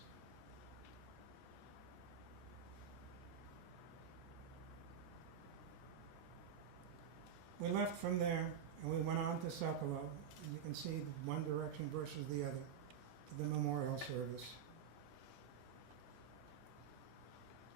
We left from there and we went on to Sokolov, and you can see one direction versus the other, to the memorial service.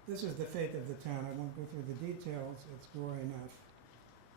This is the fate of the town. I won't go through the details, it's gory enough.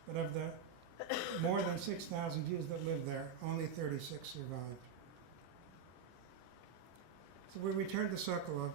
But of the more than 6,000 Jews that lived there, only 36 survived. So we returned to Sokolov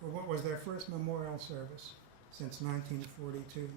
for what was their first memorial service since 1942.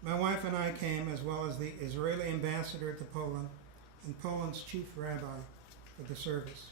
My wife and I came, as well as the Israeli ambassador to Poland and Poland's chief rabbi, for the service.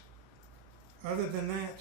Other than that,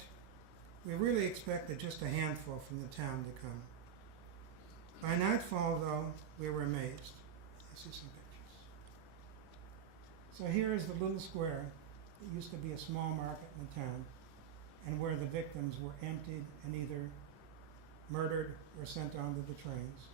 we really expected just a handful from the town to come. By nightfall, though, we were amazed. I see some pictures. So here is the little square It used to be a small market in the town, and where the victims were emptied and either murdered or sent onto the trains.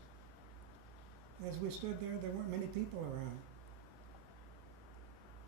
As we stood there, there weren't many people around.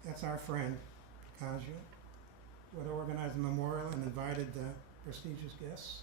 That's our friend, Kajia, who had organized a memorial and invited prestigious guests.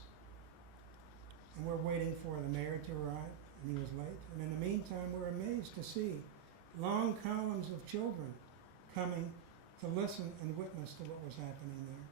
And we're waiting for the mayor to arrive, and he was late. And in the meantime, we're amazed to see long columns of children coming to listen and witness to what was happening there.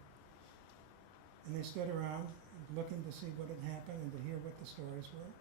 And they stood around looking to see what had happened and to hear what the stories were,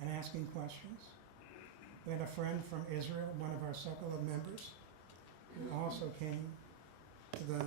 and asking questions. We had a friend from Israel, one of our Sokolov members, who also came to the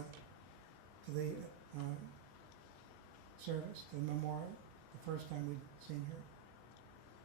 service, the memorial, the first time we'd seen her.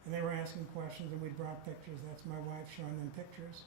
And they were asking questions, and we brought pictures. That's my wife showing them pictures.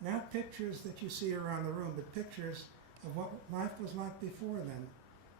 Not pictures that you see around the room, but pictures of what life was like before then.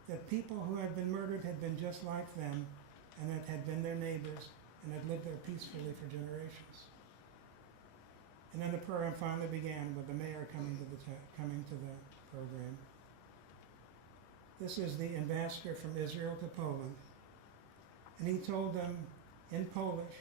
That people who had been murdered had been just like them, and that had been their neighbors, and had lived there peacefully for generations. And then the program finally began with the mayor coming to the program. This is the ambassador from Israel to Poland, and he told them in Polish,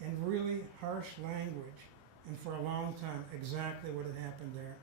in really harsh language, and for a long time, exactly what had happened there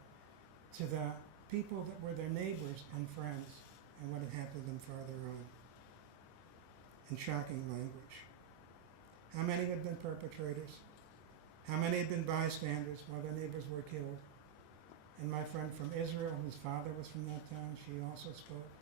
to the people that were their neighbors and friends, and what had happened to them farther on, in shocking language. How many had been perpetrators? How many had been bystanders while their neighbors were killed? And my friend from Israel, whose father was from that town, she also spoke.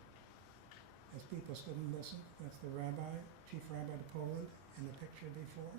As people stood and listened, that's the rabbi, chief rabbi of Poland, in the picture before.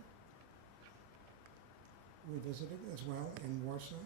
We visited as well in Warsaw.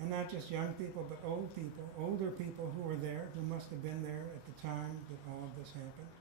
And not just young people, but older people who were there, who must have been there at the time that all of this happened.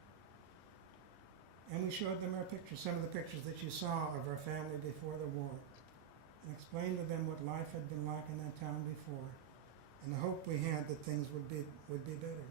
And we showed them our pictures, some of the pictures that you saw of our family before the war, and explained to them what life had been like in that town before, and the hope we had that things would be better.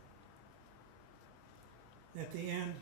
At the end,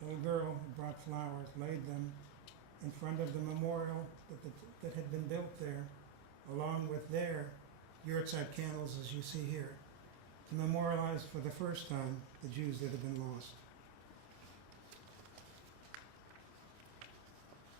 the little girl who brought flowers laid them in front of the memorial that had been built there, along with their yurtside candles, as you see here, to memorialize for the first time the Jews that had been lost.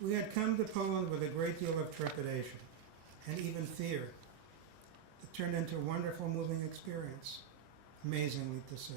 We had come to Poland with a great deal of trepidation and even fear. It turned into a wonderful, moving experience, amazingly to say.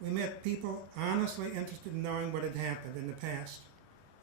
We met people honestly interested in knowing what had happened in the past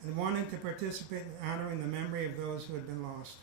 and wanting to participate in honoring the memory of those who had been lost.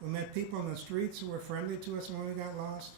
We met people in the streets who were friendly to us when we got lost,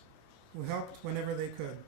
who helped whenever they could.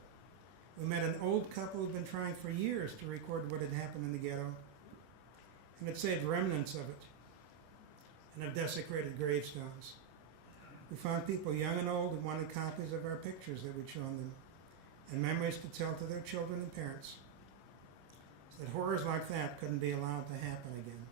We met an old couple who'd been trying for years to record what had happened in the ghetto, and had saved remnants of it, and of desecrated gravestones. We found people young and old who wanted copies of our pictures that we'd shown them, and memories to tell to their children and parents, so that horrors like that couldn't be allowed to happen again.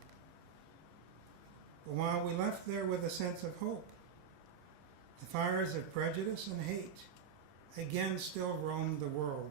But while we left there with a sense of hope, the fires of prejudice and hate again still roamed the world.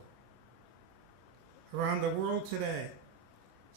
Around the world today,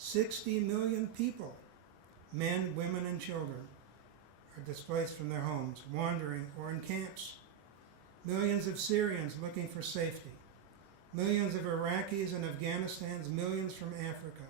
60 million people, men, women, and children, are displaced from their homes, wandering or in camps. Millions of Syrians looking for safety. Millions of Iraqis and Afghanistans, millions from Africa.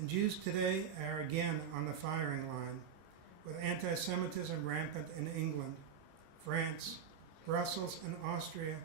And Jews today are again on the firing line, with anti-Semitism rampant in England, France, Brussels, and Austria,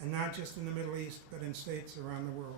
and not just in the Middle East, but in states around the world.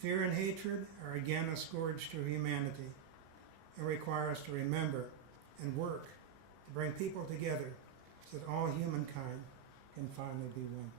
Fear and hatred are again a scourge to humanity and require us to remember and work to bring people together so that all humankind can finally be one.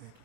Thank you.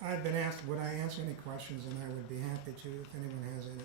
I've been asked, would I answer any questions, and I would be happy to if anyone has any.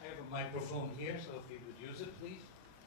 I have a microphone here, so if you would use it, please.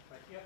Right here.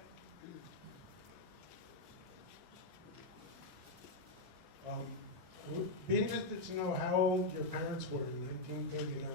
Would be interested to know how old your parents were in 1939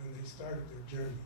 when they started their journey.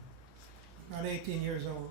About 18 years old.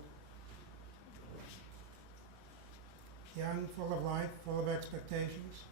Young, full of life, full of expectations,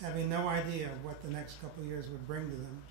having no idea what the next couple of years would bring to them.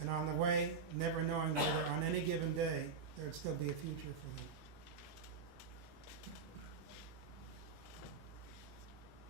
And on the way, never knowing whether on any given day there would still be a future for them.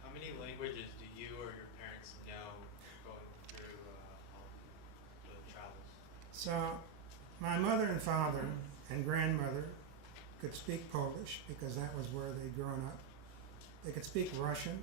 How many languages do you or your parents know going through all the travels? So, my mother and father and grandmother could speak Polish because that was where they'd grown up. They could speak Russian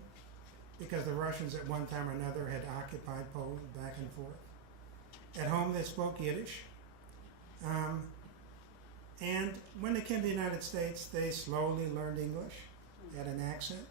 because the Russians at one time or another had occupied Poland back and forth. At home they spoke Yiddish. And when they came to the United States, they slowly learned English. They had an accent,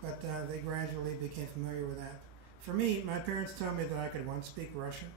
but they gradually became familiar with that. For me, my parents told me that I could once speak Russian.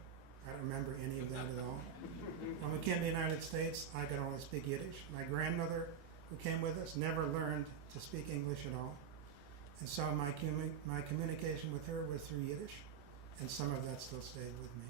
I don't remember any of that at all. When we came to the United States, I could only speak Yiddish. My grandmother, who came with us, never learned to speak English at all. And so my communication with her was through Yiddish, and some of that still stayed with me.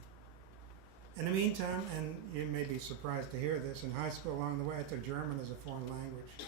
In the meantime, and you may be surprised to hear this, in high school along the way I took German as a foreign language.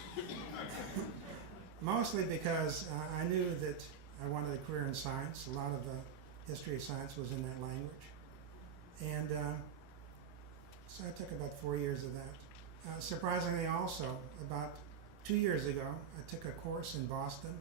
Mostly because I knew that I wanted a career in science. A lot of the history of science was in that language. And so I took about 4 years of that. Surprisingly also, about 2 years ago, I took a course in Boston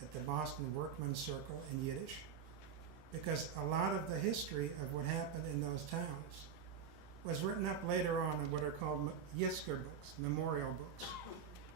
at the Boston Workmen's Circle in Yiddish, because a lot of the history of what happened in those towns was written up later on in what are called Yisker books, memorial books.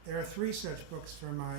There are 3 such books from my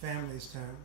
family's town.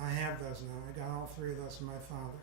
I have those now. I got all 3 of those from my father.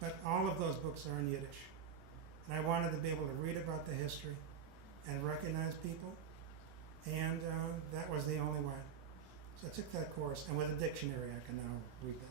But all of those books are in Yiddish. And I wanted to be able to read about the history and recognize people. And that was the only way. So I took that course, and with a dictionary I can now read that.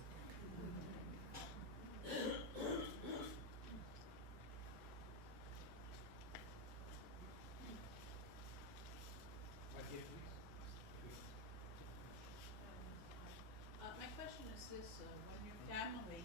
My question is this, when your family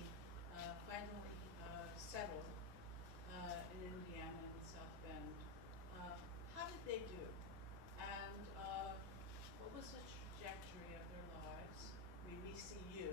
finally settled in Indiana in South Bend, how did they do? And what was the trajectory of their lives? I mean, we see you,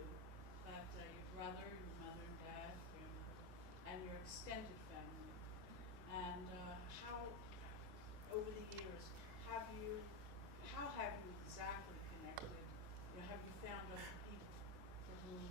but your brother, your mother and dad, grandmother, and your extended family. And how, over the years, how have you exactly connected? Have you found other people for whom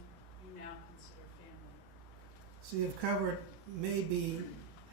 you now consider family? So you've covered maybe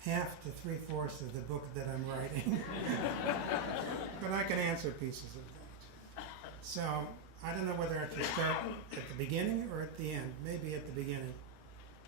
half to 3/4 of the book that I'm writing. But I can answer pieces of that. So I don't know whether I should start at the beginning or at the end, maybe at the beginning.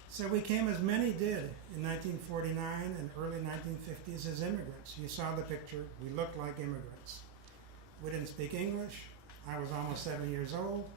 So we came, as many did, in 1949 and early 1950s as immigrants. You saw the picture, we looked like immigrants. We didn't speak English. I was almost 7 years old.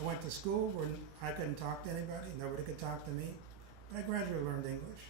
I went to school where I couldn't talk to anybody, nobody could talk to me. But I gradually learned English.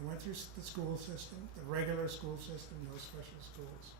I went through the school system, the regular school system, no special schools.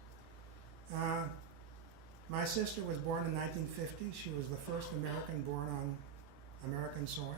My sister was born in 1950. She was the first American born on American soil.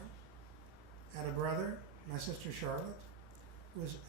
I had a brother, my sister Charlotte,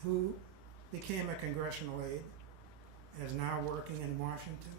who became a congressional aide and is now working in Washington,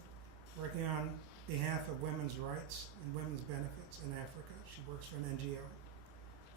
working on behalf of women's rights and women's benefits in Africa. She works for an NGO.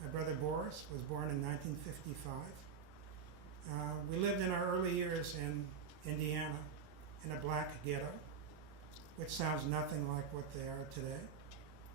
My brother Boris was born in 1955. We lived in our early years in Indiana in a black ghetto, which sounds nothing like what they are today.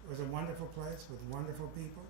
It was a wonderful place with wonderful people.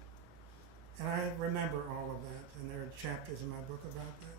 And I remember all of that, and there are chapters in my book about that.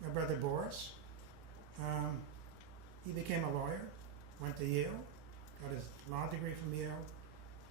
My brother Boris, he became a lawyer, went to Yale, got his law degree from Yale,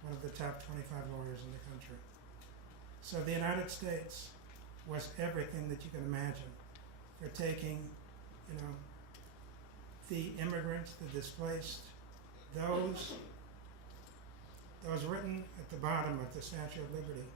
one of the top 25 lawyers in the country. So the United States was everything that you can imagine for taking, the immigrants, the displaced, those written at the bottom of the Statue of Liberty,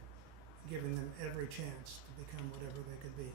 giving them every chance to become whatever they could be.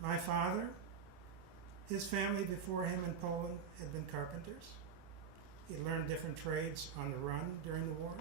My father, his family before him in Poland had been carpenters. He learned different trades on the run during the war.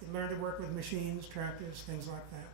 He learned to work with machines, tractors, things like that.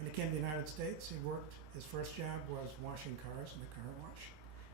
When he came to the United States, he worked, his first job was washing cars in a car wash.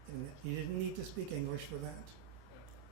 And he didn't need to speak English for that.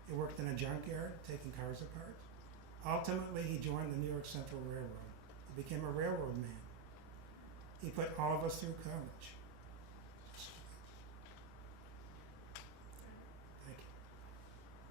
He worked in a junkyard, taking cars apart. Ultimately, he joined the New York Central Railroad. He became a railroad man. He put all of us through college. Thank you.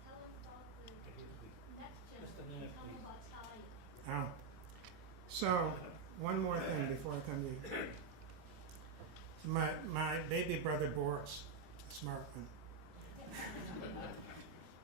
Tell them about the next generation. Tell them about Talia. So, one more thing before I come to you. My baby brother Boris, a smart one.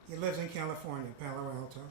He lives in California, Palo Alto,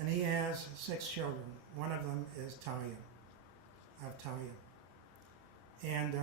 and he has 6 children. One of them is Talia, of Talia. And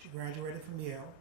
she graduated from Yale.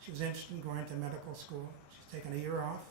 She was interested in going to medical school. She's taken a year off.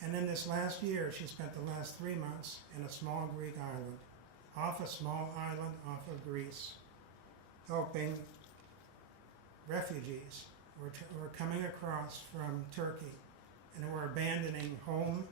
And in this last year, she spent the last 3 months in a small Greek island, off a small island off of Greece, helping refugees who were coming across from Turkey and who were abandoning home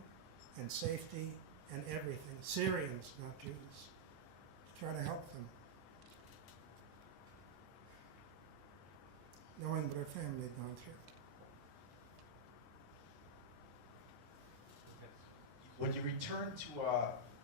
and safety and everything. Syrians, not Jews, to try to help them, knowing what her family had gone through. When you returned to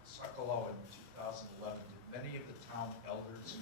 Sokolov in 2011, did many of the town elders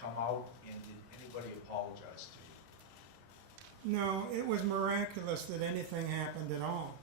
come out, and did anybody apologize to you? No, it was miraculous that anything happened at all.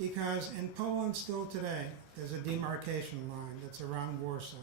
Because in Poland still today, there's a demarcation line that's around Warsaw.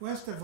West of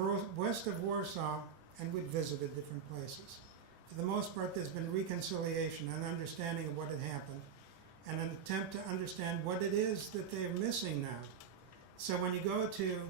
Warsaw, and we've visited different places, for the most part there's been reconciliation and understanding of what had happened, and an attempt to understand what it is that they're missing now. So when you go to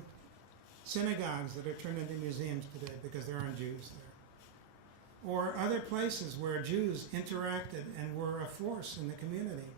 synagogues that are turned into museums today because there aren't Jews there, or other places where Jews interacted and were a force in the community,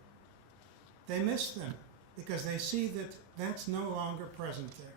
they miss them because they see that that's no longer present there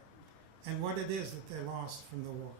and what it is that they lost from the war.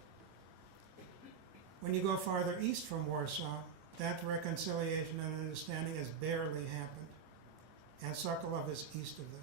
When you go farther east from Warsaw, that reconciliation and understanding has barely happened, and Sokolov is east of there.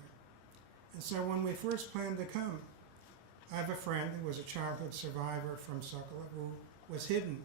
And so when we first planned to come, I have a friend who was a childhood survivor from Sokolov who was hidden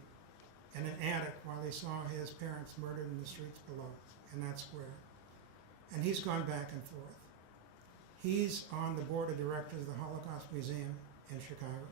in an attic while he saw his parents murdered in the streets below in that square. And he's gone back and forth. He's on the board of directors of the Holocaust Museum in Chicago.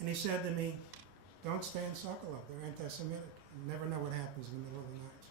And he said to me, don't stay in Sokolov, they're anti-Semitic. You never know what happens in the middle of the night.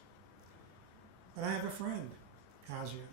But I have a friend, Kazia,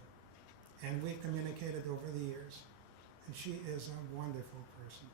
and we've communicated over the years. And she is a wonderful person.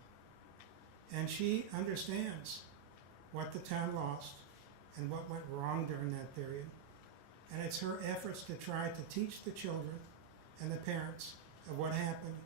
And she understands what the town lost and what went wrong during that period. And it's her efforts to try to teach the children and the parents of what happened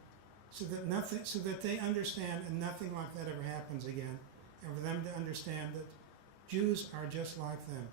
so that they understand and nothing like that ever happens again. And for them to understand that Jews are just like them.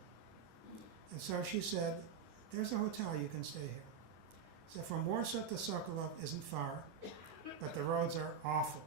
And so she said, there's a hotel, you can stay here. So from Warsaw to Sokolov isn't far, but the roads are awful.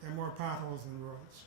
There are more potholes than roads.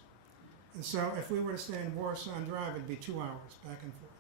And so if we were to stay in Warsaw and drive, it'd be 2 hours back and forth.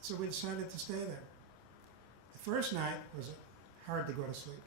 So we decided to stay there. The first night was hard to go to sleep,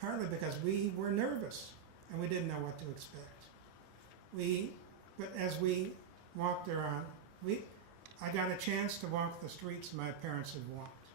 partly because we were nervous and we didn't know what to expect. But as we walked around, I got a chance to walk the streets my parents had walked.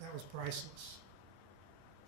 That was priceless.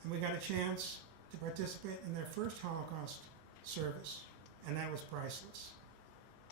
And we got a chance to participate in their first Holocaust service, and that was priceless.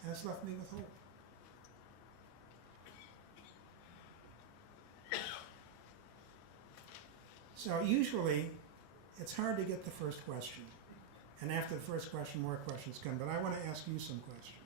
And it's left me with hope. So usually, it's hard to get the first question. And after the first question, more questions come. But I want to ask you some questions.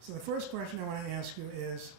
So the first question I want to ask you is,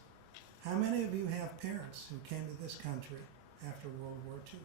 how many of you have parents who came to this country after World War II?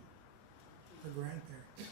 Or grandparents?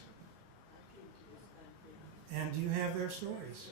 And do you have their stories?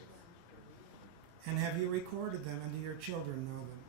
And have you recorded them, and do your children know them?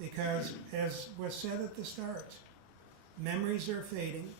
Because, as was said at the start, memories are fading.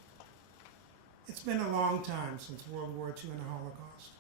It's been a long time since World War II and the Holocaust.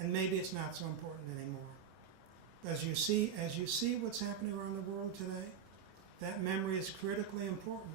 And maybe it's not so important anymore. As you see what's happening around the world today, that memory is critically important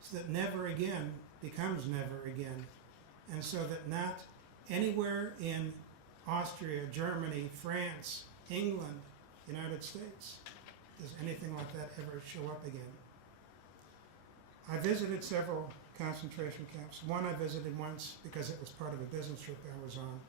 so that never again becomes never again. And so that not anywhere in Austria, Germany, France, England, United States. Does anything like that ever show up again? I visited several concentration camps. One I visited once because it was part of a business trip I was on,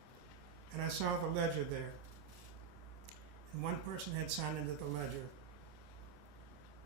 and I saw the ledger there. And one person had signed into the ledger,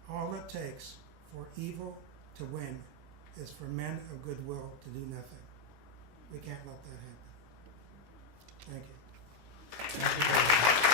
all it takes for evil to win is for men of goodwill to do nothing. We can't let that happen. Thank you. Thank you very much.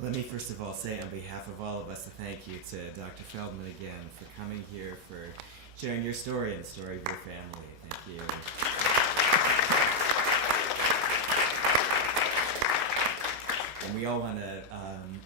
Let me first of all say on behalf of all of us a thank you to Dr. Feldman again for coming here, for sharing your story and the story of your family. Thank you. And we all want to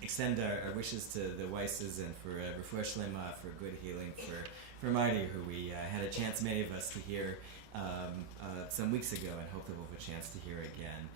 extend our wishes to the Weisses and for refuah shlema, for good healing for Marty, who we had a chance, many of us, to hear some weeks ago, and hope that we'll have a chance to hear again.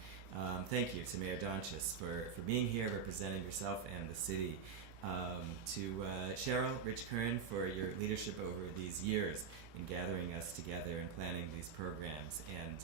Thank you to Mayor Donchis for being here, representing yourself and the city. To Cheryl Rich Kern for your leadership over these years in gathering us together and planning these programs, and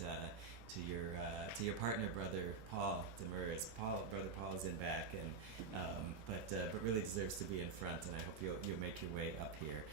to your partner, brother Paul Demers. Brother Paul is in back, and but really deserves to be in front, and I hope you'll make your way up here.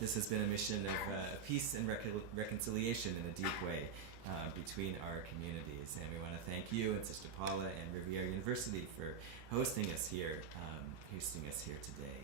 This has been a mission of peace and reconciliation in a deep way between our communities, and we want to thank you and Sister Paula and Riviera University for hosting us here today.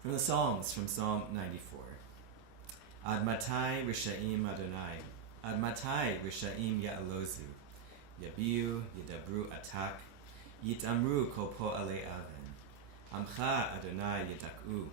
From the Psalms, from Psalm 94. Ad matai rishaim Adonai, ad matai rishaim ya'alozu, yabiu yidabru atak, yitamru kol po'alei aven, amcha Adonai yidak'u,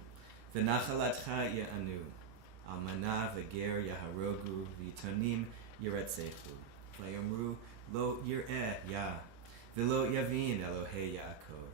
v'nachalatcha ya'anu, Almana v'ger yaharogu v'itonim yiratzechu. Vayomru lo yir'eh ya, v'lo yavin Elohei Yaakov.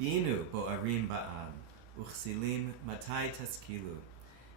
Binu bo'arim ba'am, uchsilim matai taskilu.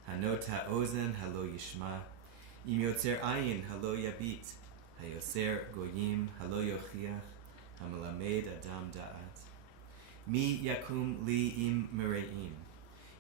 Hanot ha'ozen halo yishma, im yotzer ayin halo yabit, hayoser goyim halo yochiach, hamelamed adam da'at. Mi yakum li im mereim,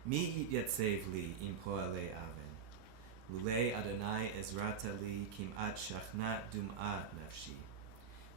Mi yatsev li im po'alei aven. Lulei Adonai ezrata li kim'at shachna dum'a nafshi.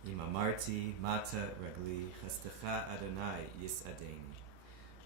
Im amarti mata ragli chastecha Adonai yisadeni.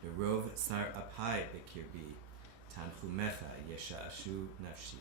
Berov sar apai bekirbi, tanchumecha yesha'ashu nafshi.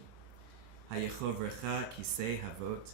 Hayechovrecha kisei havot,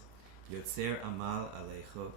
yotzer amal aleichok.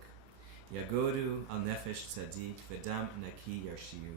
Yagodu al nefesh tzadik v'dam naki yarshiu.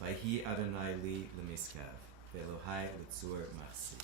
Vayhi Adonai li lemiskav, ve'Elohai litzur machsi.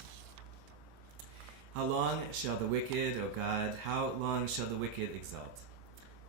How long shall the wicked, O God, how long shall the wicked exult?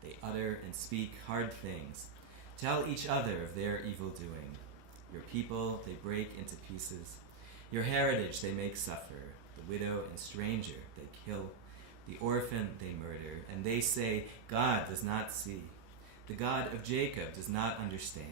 They utter and speak hard things, tell each other of their evil doing. Your people they break into pieces, your heritage they make suffer, the widow and stranger they kill, the orphan they murder, and they say, God does not see, the God of Jacob does not understand.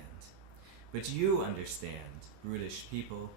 But you understand, brutish people.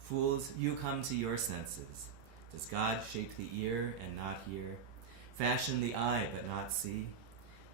Fools, you come to your senses. Does God shape the ear and not hear? Fashion the eye but not see?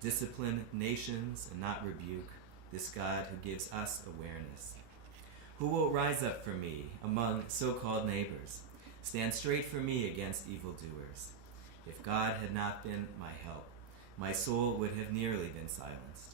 Discipline nations and not rebuke? This God who gives us awareness. Who will rise up for me among so-called neighbors? Stand straight for me against evildoers. If God had not been my help, my soul would have nearly been silenced.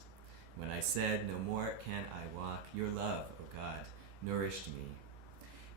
When I said, no more can I walk, your love, O God, nourished me.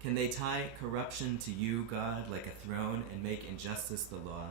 Can they tie corruption to you, God, like a throne, and make injustice the law?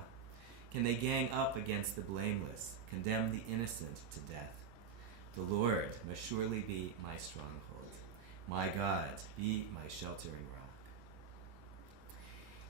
Can they gang up against the blameless, condemn the innocent to death? The Lord must surely be my stronghold. My God, be my sheltering rock.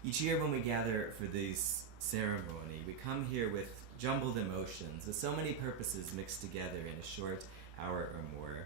Each year when we gather for this ceremony, we come here with jumbled emotions, with so many purposes mixed together in a short hour or more.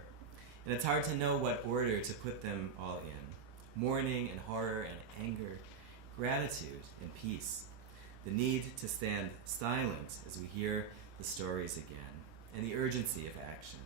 And it's hard to know what order to put them all in. Mourning and horror and anger, gratitude and peace, the need to stand silent as we hear the stories again, and the urgency of action.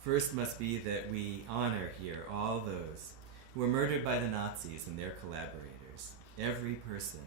First must be that we honor here all those who were murdered by the Nazis and their collaborators, every person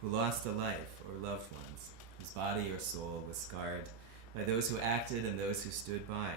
who lost a life or loved ones, whose body or soul was scarred by those who acted and those who stood by,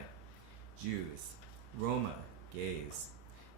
Jews, Roma, gays,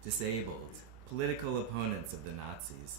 disabled, political opponents of the Nazis,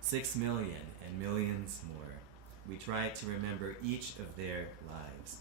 6 million and millions more. We try to remember each of their lives,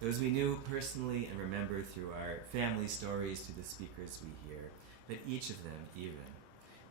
those we knew personally and remembered through our family stories, through the speakers we hear, but each of them even,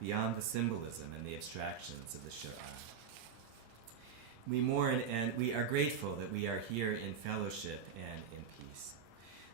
beyond the symbolism and the abstractions of the Shoah. We mourn and we are grateful that we are here in fellowship and in peace.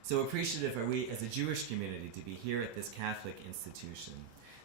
So appreciative are we as a Jewish community to be here at this Catholic institution.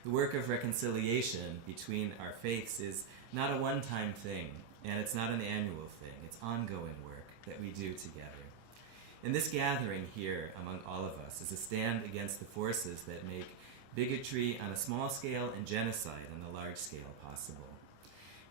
The work of reconciliation between our faiths is not a one-time thing, and it's not an annual thing. It's ongoing work that we do together. And this gathering here among all of us is a stand against the forces that make bigotry on a small scale and genocide on a large scale possible.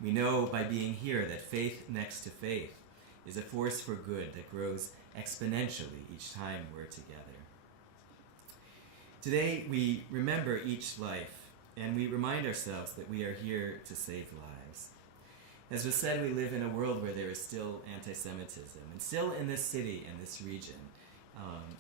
We know by being here that faith next to faith is a force for good that grows exponentially each time we're together. Today we remember each life and we remind ourselves that we are here to save lives. As was said, we live in a world where there is still anti-Semitism, and still in this city and this region,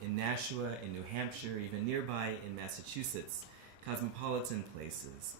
in Nashua, in New Hampshire, even nearby in Massachusetts, cosmopolitan places.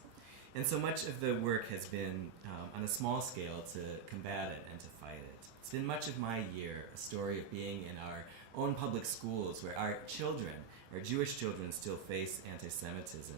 And so much of the work has been on a small scale to combat it and to fight it. It's been much of my year a story of being in our own public schools where our children, our Jewish children, still face anti-Semitism,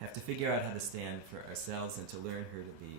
have to figure out how to stand for ourselves and to learn who to be.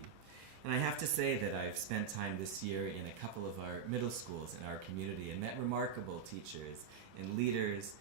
And I have to say that I've spent time this year in a couple of our middle schools in our community and met remarkable teachers and leaders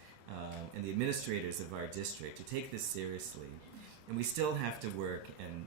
and the administrators of our district to take this seriously. And we still have to work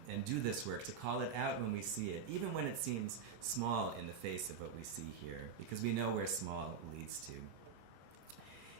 and do this work to call it out when we see it, even when it seems small in the face of what we see here, because we know where small leads to.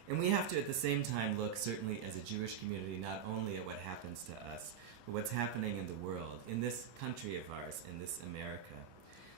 And we have to, at the same time, look, certainly as a Jewish community, not only at what happens to us, but what's happening in the world, in this country of ours, in this America.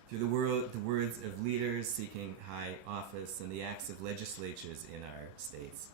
Through the words of leaders seeking high office and the acts of legislatures in our states.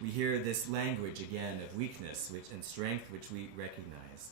We hear this language again of weakness and strength which we recognize.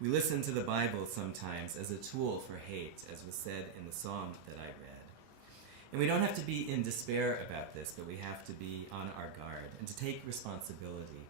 We listen to the Bible sometimes as a tool for hate, as was said in the psalm that I read. And we don't have to be in despair about this, but we have to be on our guard and to take responsibility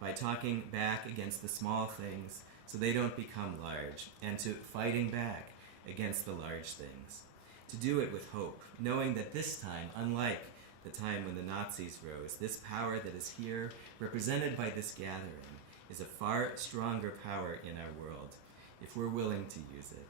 by talking back against the small things so they don't become large, and to fighting back against the large things. To do it with hope, knowing that this time, unlike the time when the Nazis rose, this power that is here, represented by this gathering, is a far stronger power in our world, if we're willing to use it.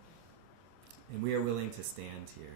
And we are willing to stand here.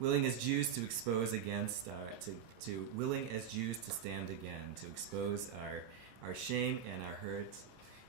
Willing as Jews to expose against, willing as Jews to stand again, to expose our shame and our hurt,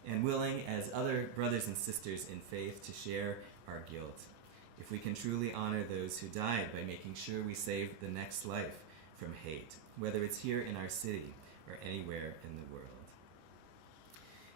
and willing as other brothers and sisters in faith to share our guilt, if we can truly honor those who died by making sure we save the next life from hate, whether it's here in our city or anywhere in the world.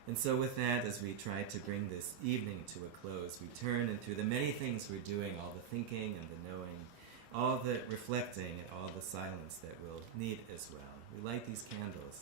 And so with that, as we try to bring this evening to a close, we turn and through the many things we're doing, all the thinking and the knowing, all the reflecting and all the silence that we'll need as well, we light these candles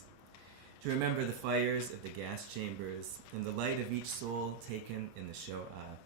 to remember the fires of the gas chambers and the light of each soul taken in the Shoah,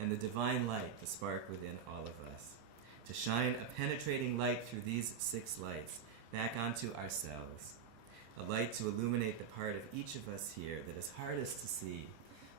and the divine light, the spark within all of us, to shine a penetrating light through these 6 lights back onto ourselves, a light to illuminate the part of each of us here that is hardest to see,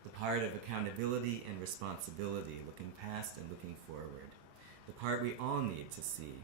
the part of accountability and responsibility, looking past and looking forward, the part we all need to see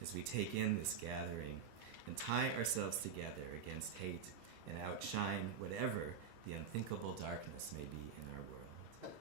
as we take in this gathering and tie ourselves together against hate and outshine whatever the unthinkable darkness may be in our world.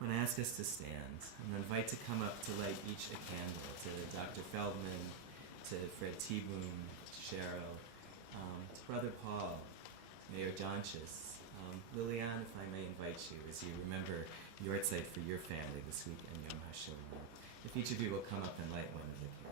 I'm going to ask us to stand. I'm going to invite to come up to light each a candle, to Dr. Feldman, to Fred T-Boom, to Cheryl, to Brother Paul, Mayor Johnchus, Liliane, if I may invite you as you remember your site for your family this week in Yom Hashoah. If each of you will come up and light one of the candles.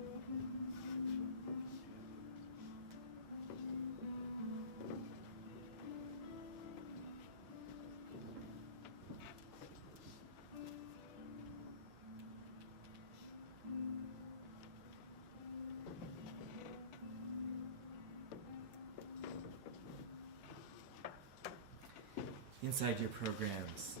Inside your programs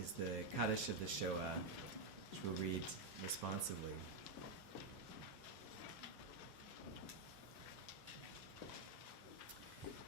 is the Kaddish of the Shoah, which we'll read responsively.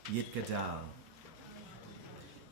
Yitgadal,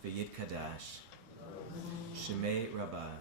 v'yitkadash, Shemei Rabbah,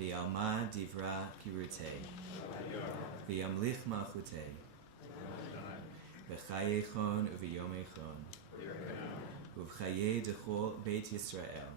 v'yalma divra kirutei, v'yamlich malchutei, v'chayechon uv'yomechon, uv'chayei dechol Beit Yisrael,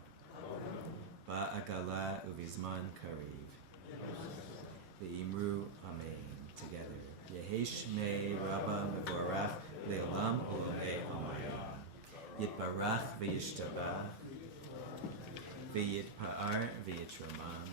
ba'agala uv'izman kariv, v'imru amen. Together. Yehi Shmei Rabbah mevorach le'olam u'olei amayah. Yitbarach v'yishtabach, v'yitpa'ar v'yitramam,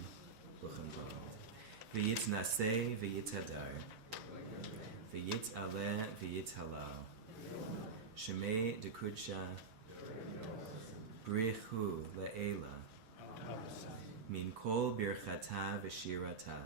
v'chambo, v'yitnaseh v'yithadar, v'yit'aleh v'yithalal, Shemei dekudsha, brichu le'ela, min kol birchata v'shirata,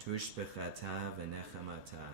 tushbechata v'nechamata,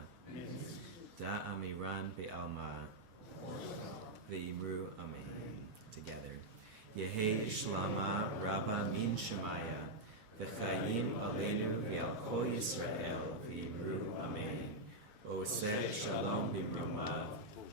da'amiran be'alma, v'imru amen. Together. Yehi shlama rabba min shemaya, v'chayim aleinu v'al kol Yisrael, v'imru amen. Oseh shalom b'mromav,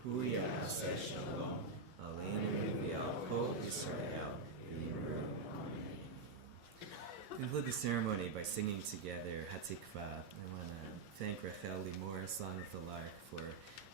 hu ya'aseh shalom, aleinu v'al kol Yisrael, v'imru amen. Conclude the ceremony by singing together Hatikva. I want to thank Rachel Limor, Song of the Lark, for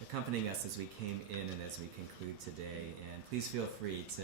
accompanying us as we came in and as we conclude today. And please feel free to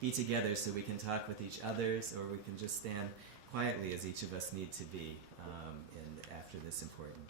be together so we can talk with each other, or we can just stand quietly as each of us need to be after this important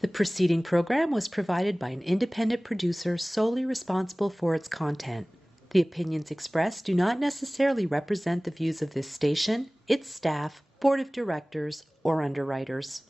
The preceding program was provided by an independent producer solely responsible for its content. The opinions expressed do not necessarily represent the views of this station, its staff, board of directors, or underwriters.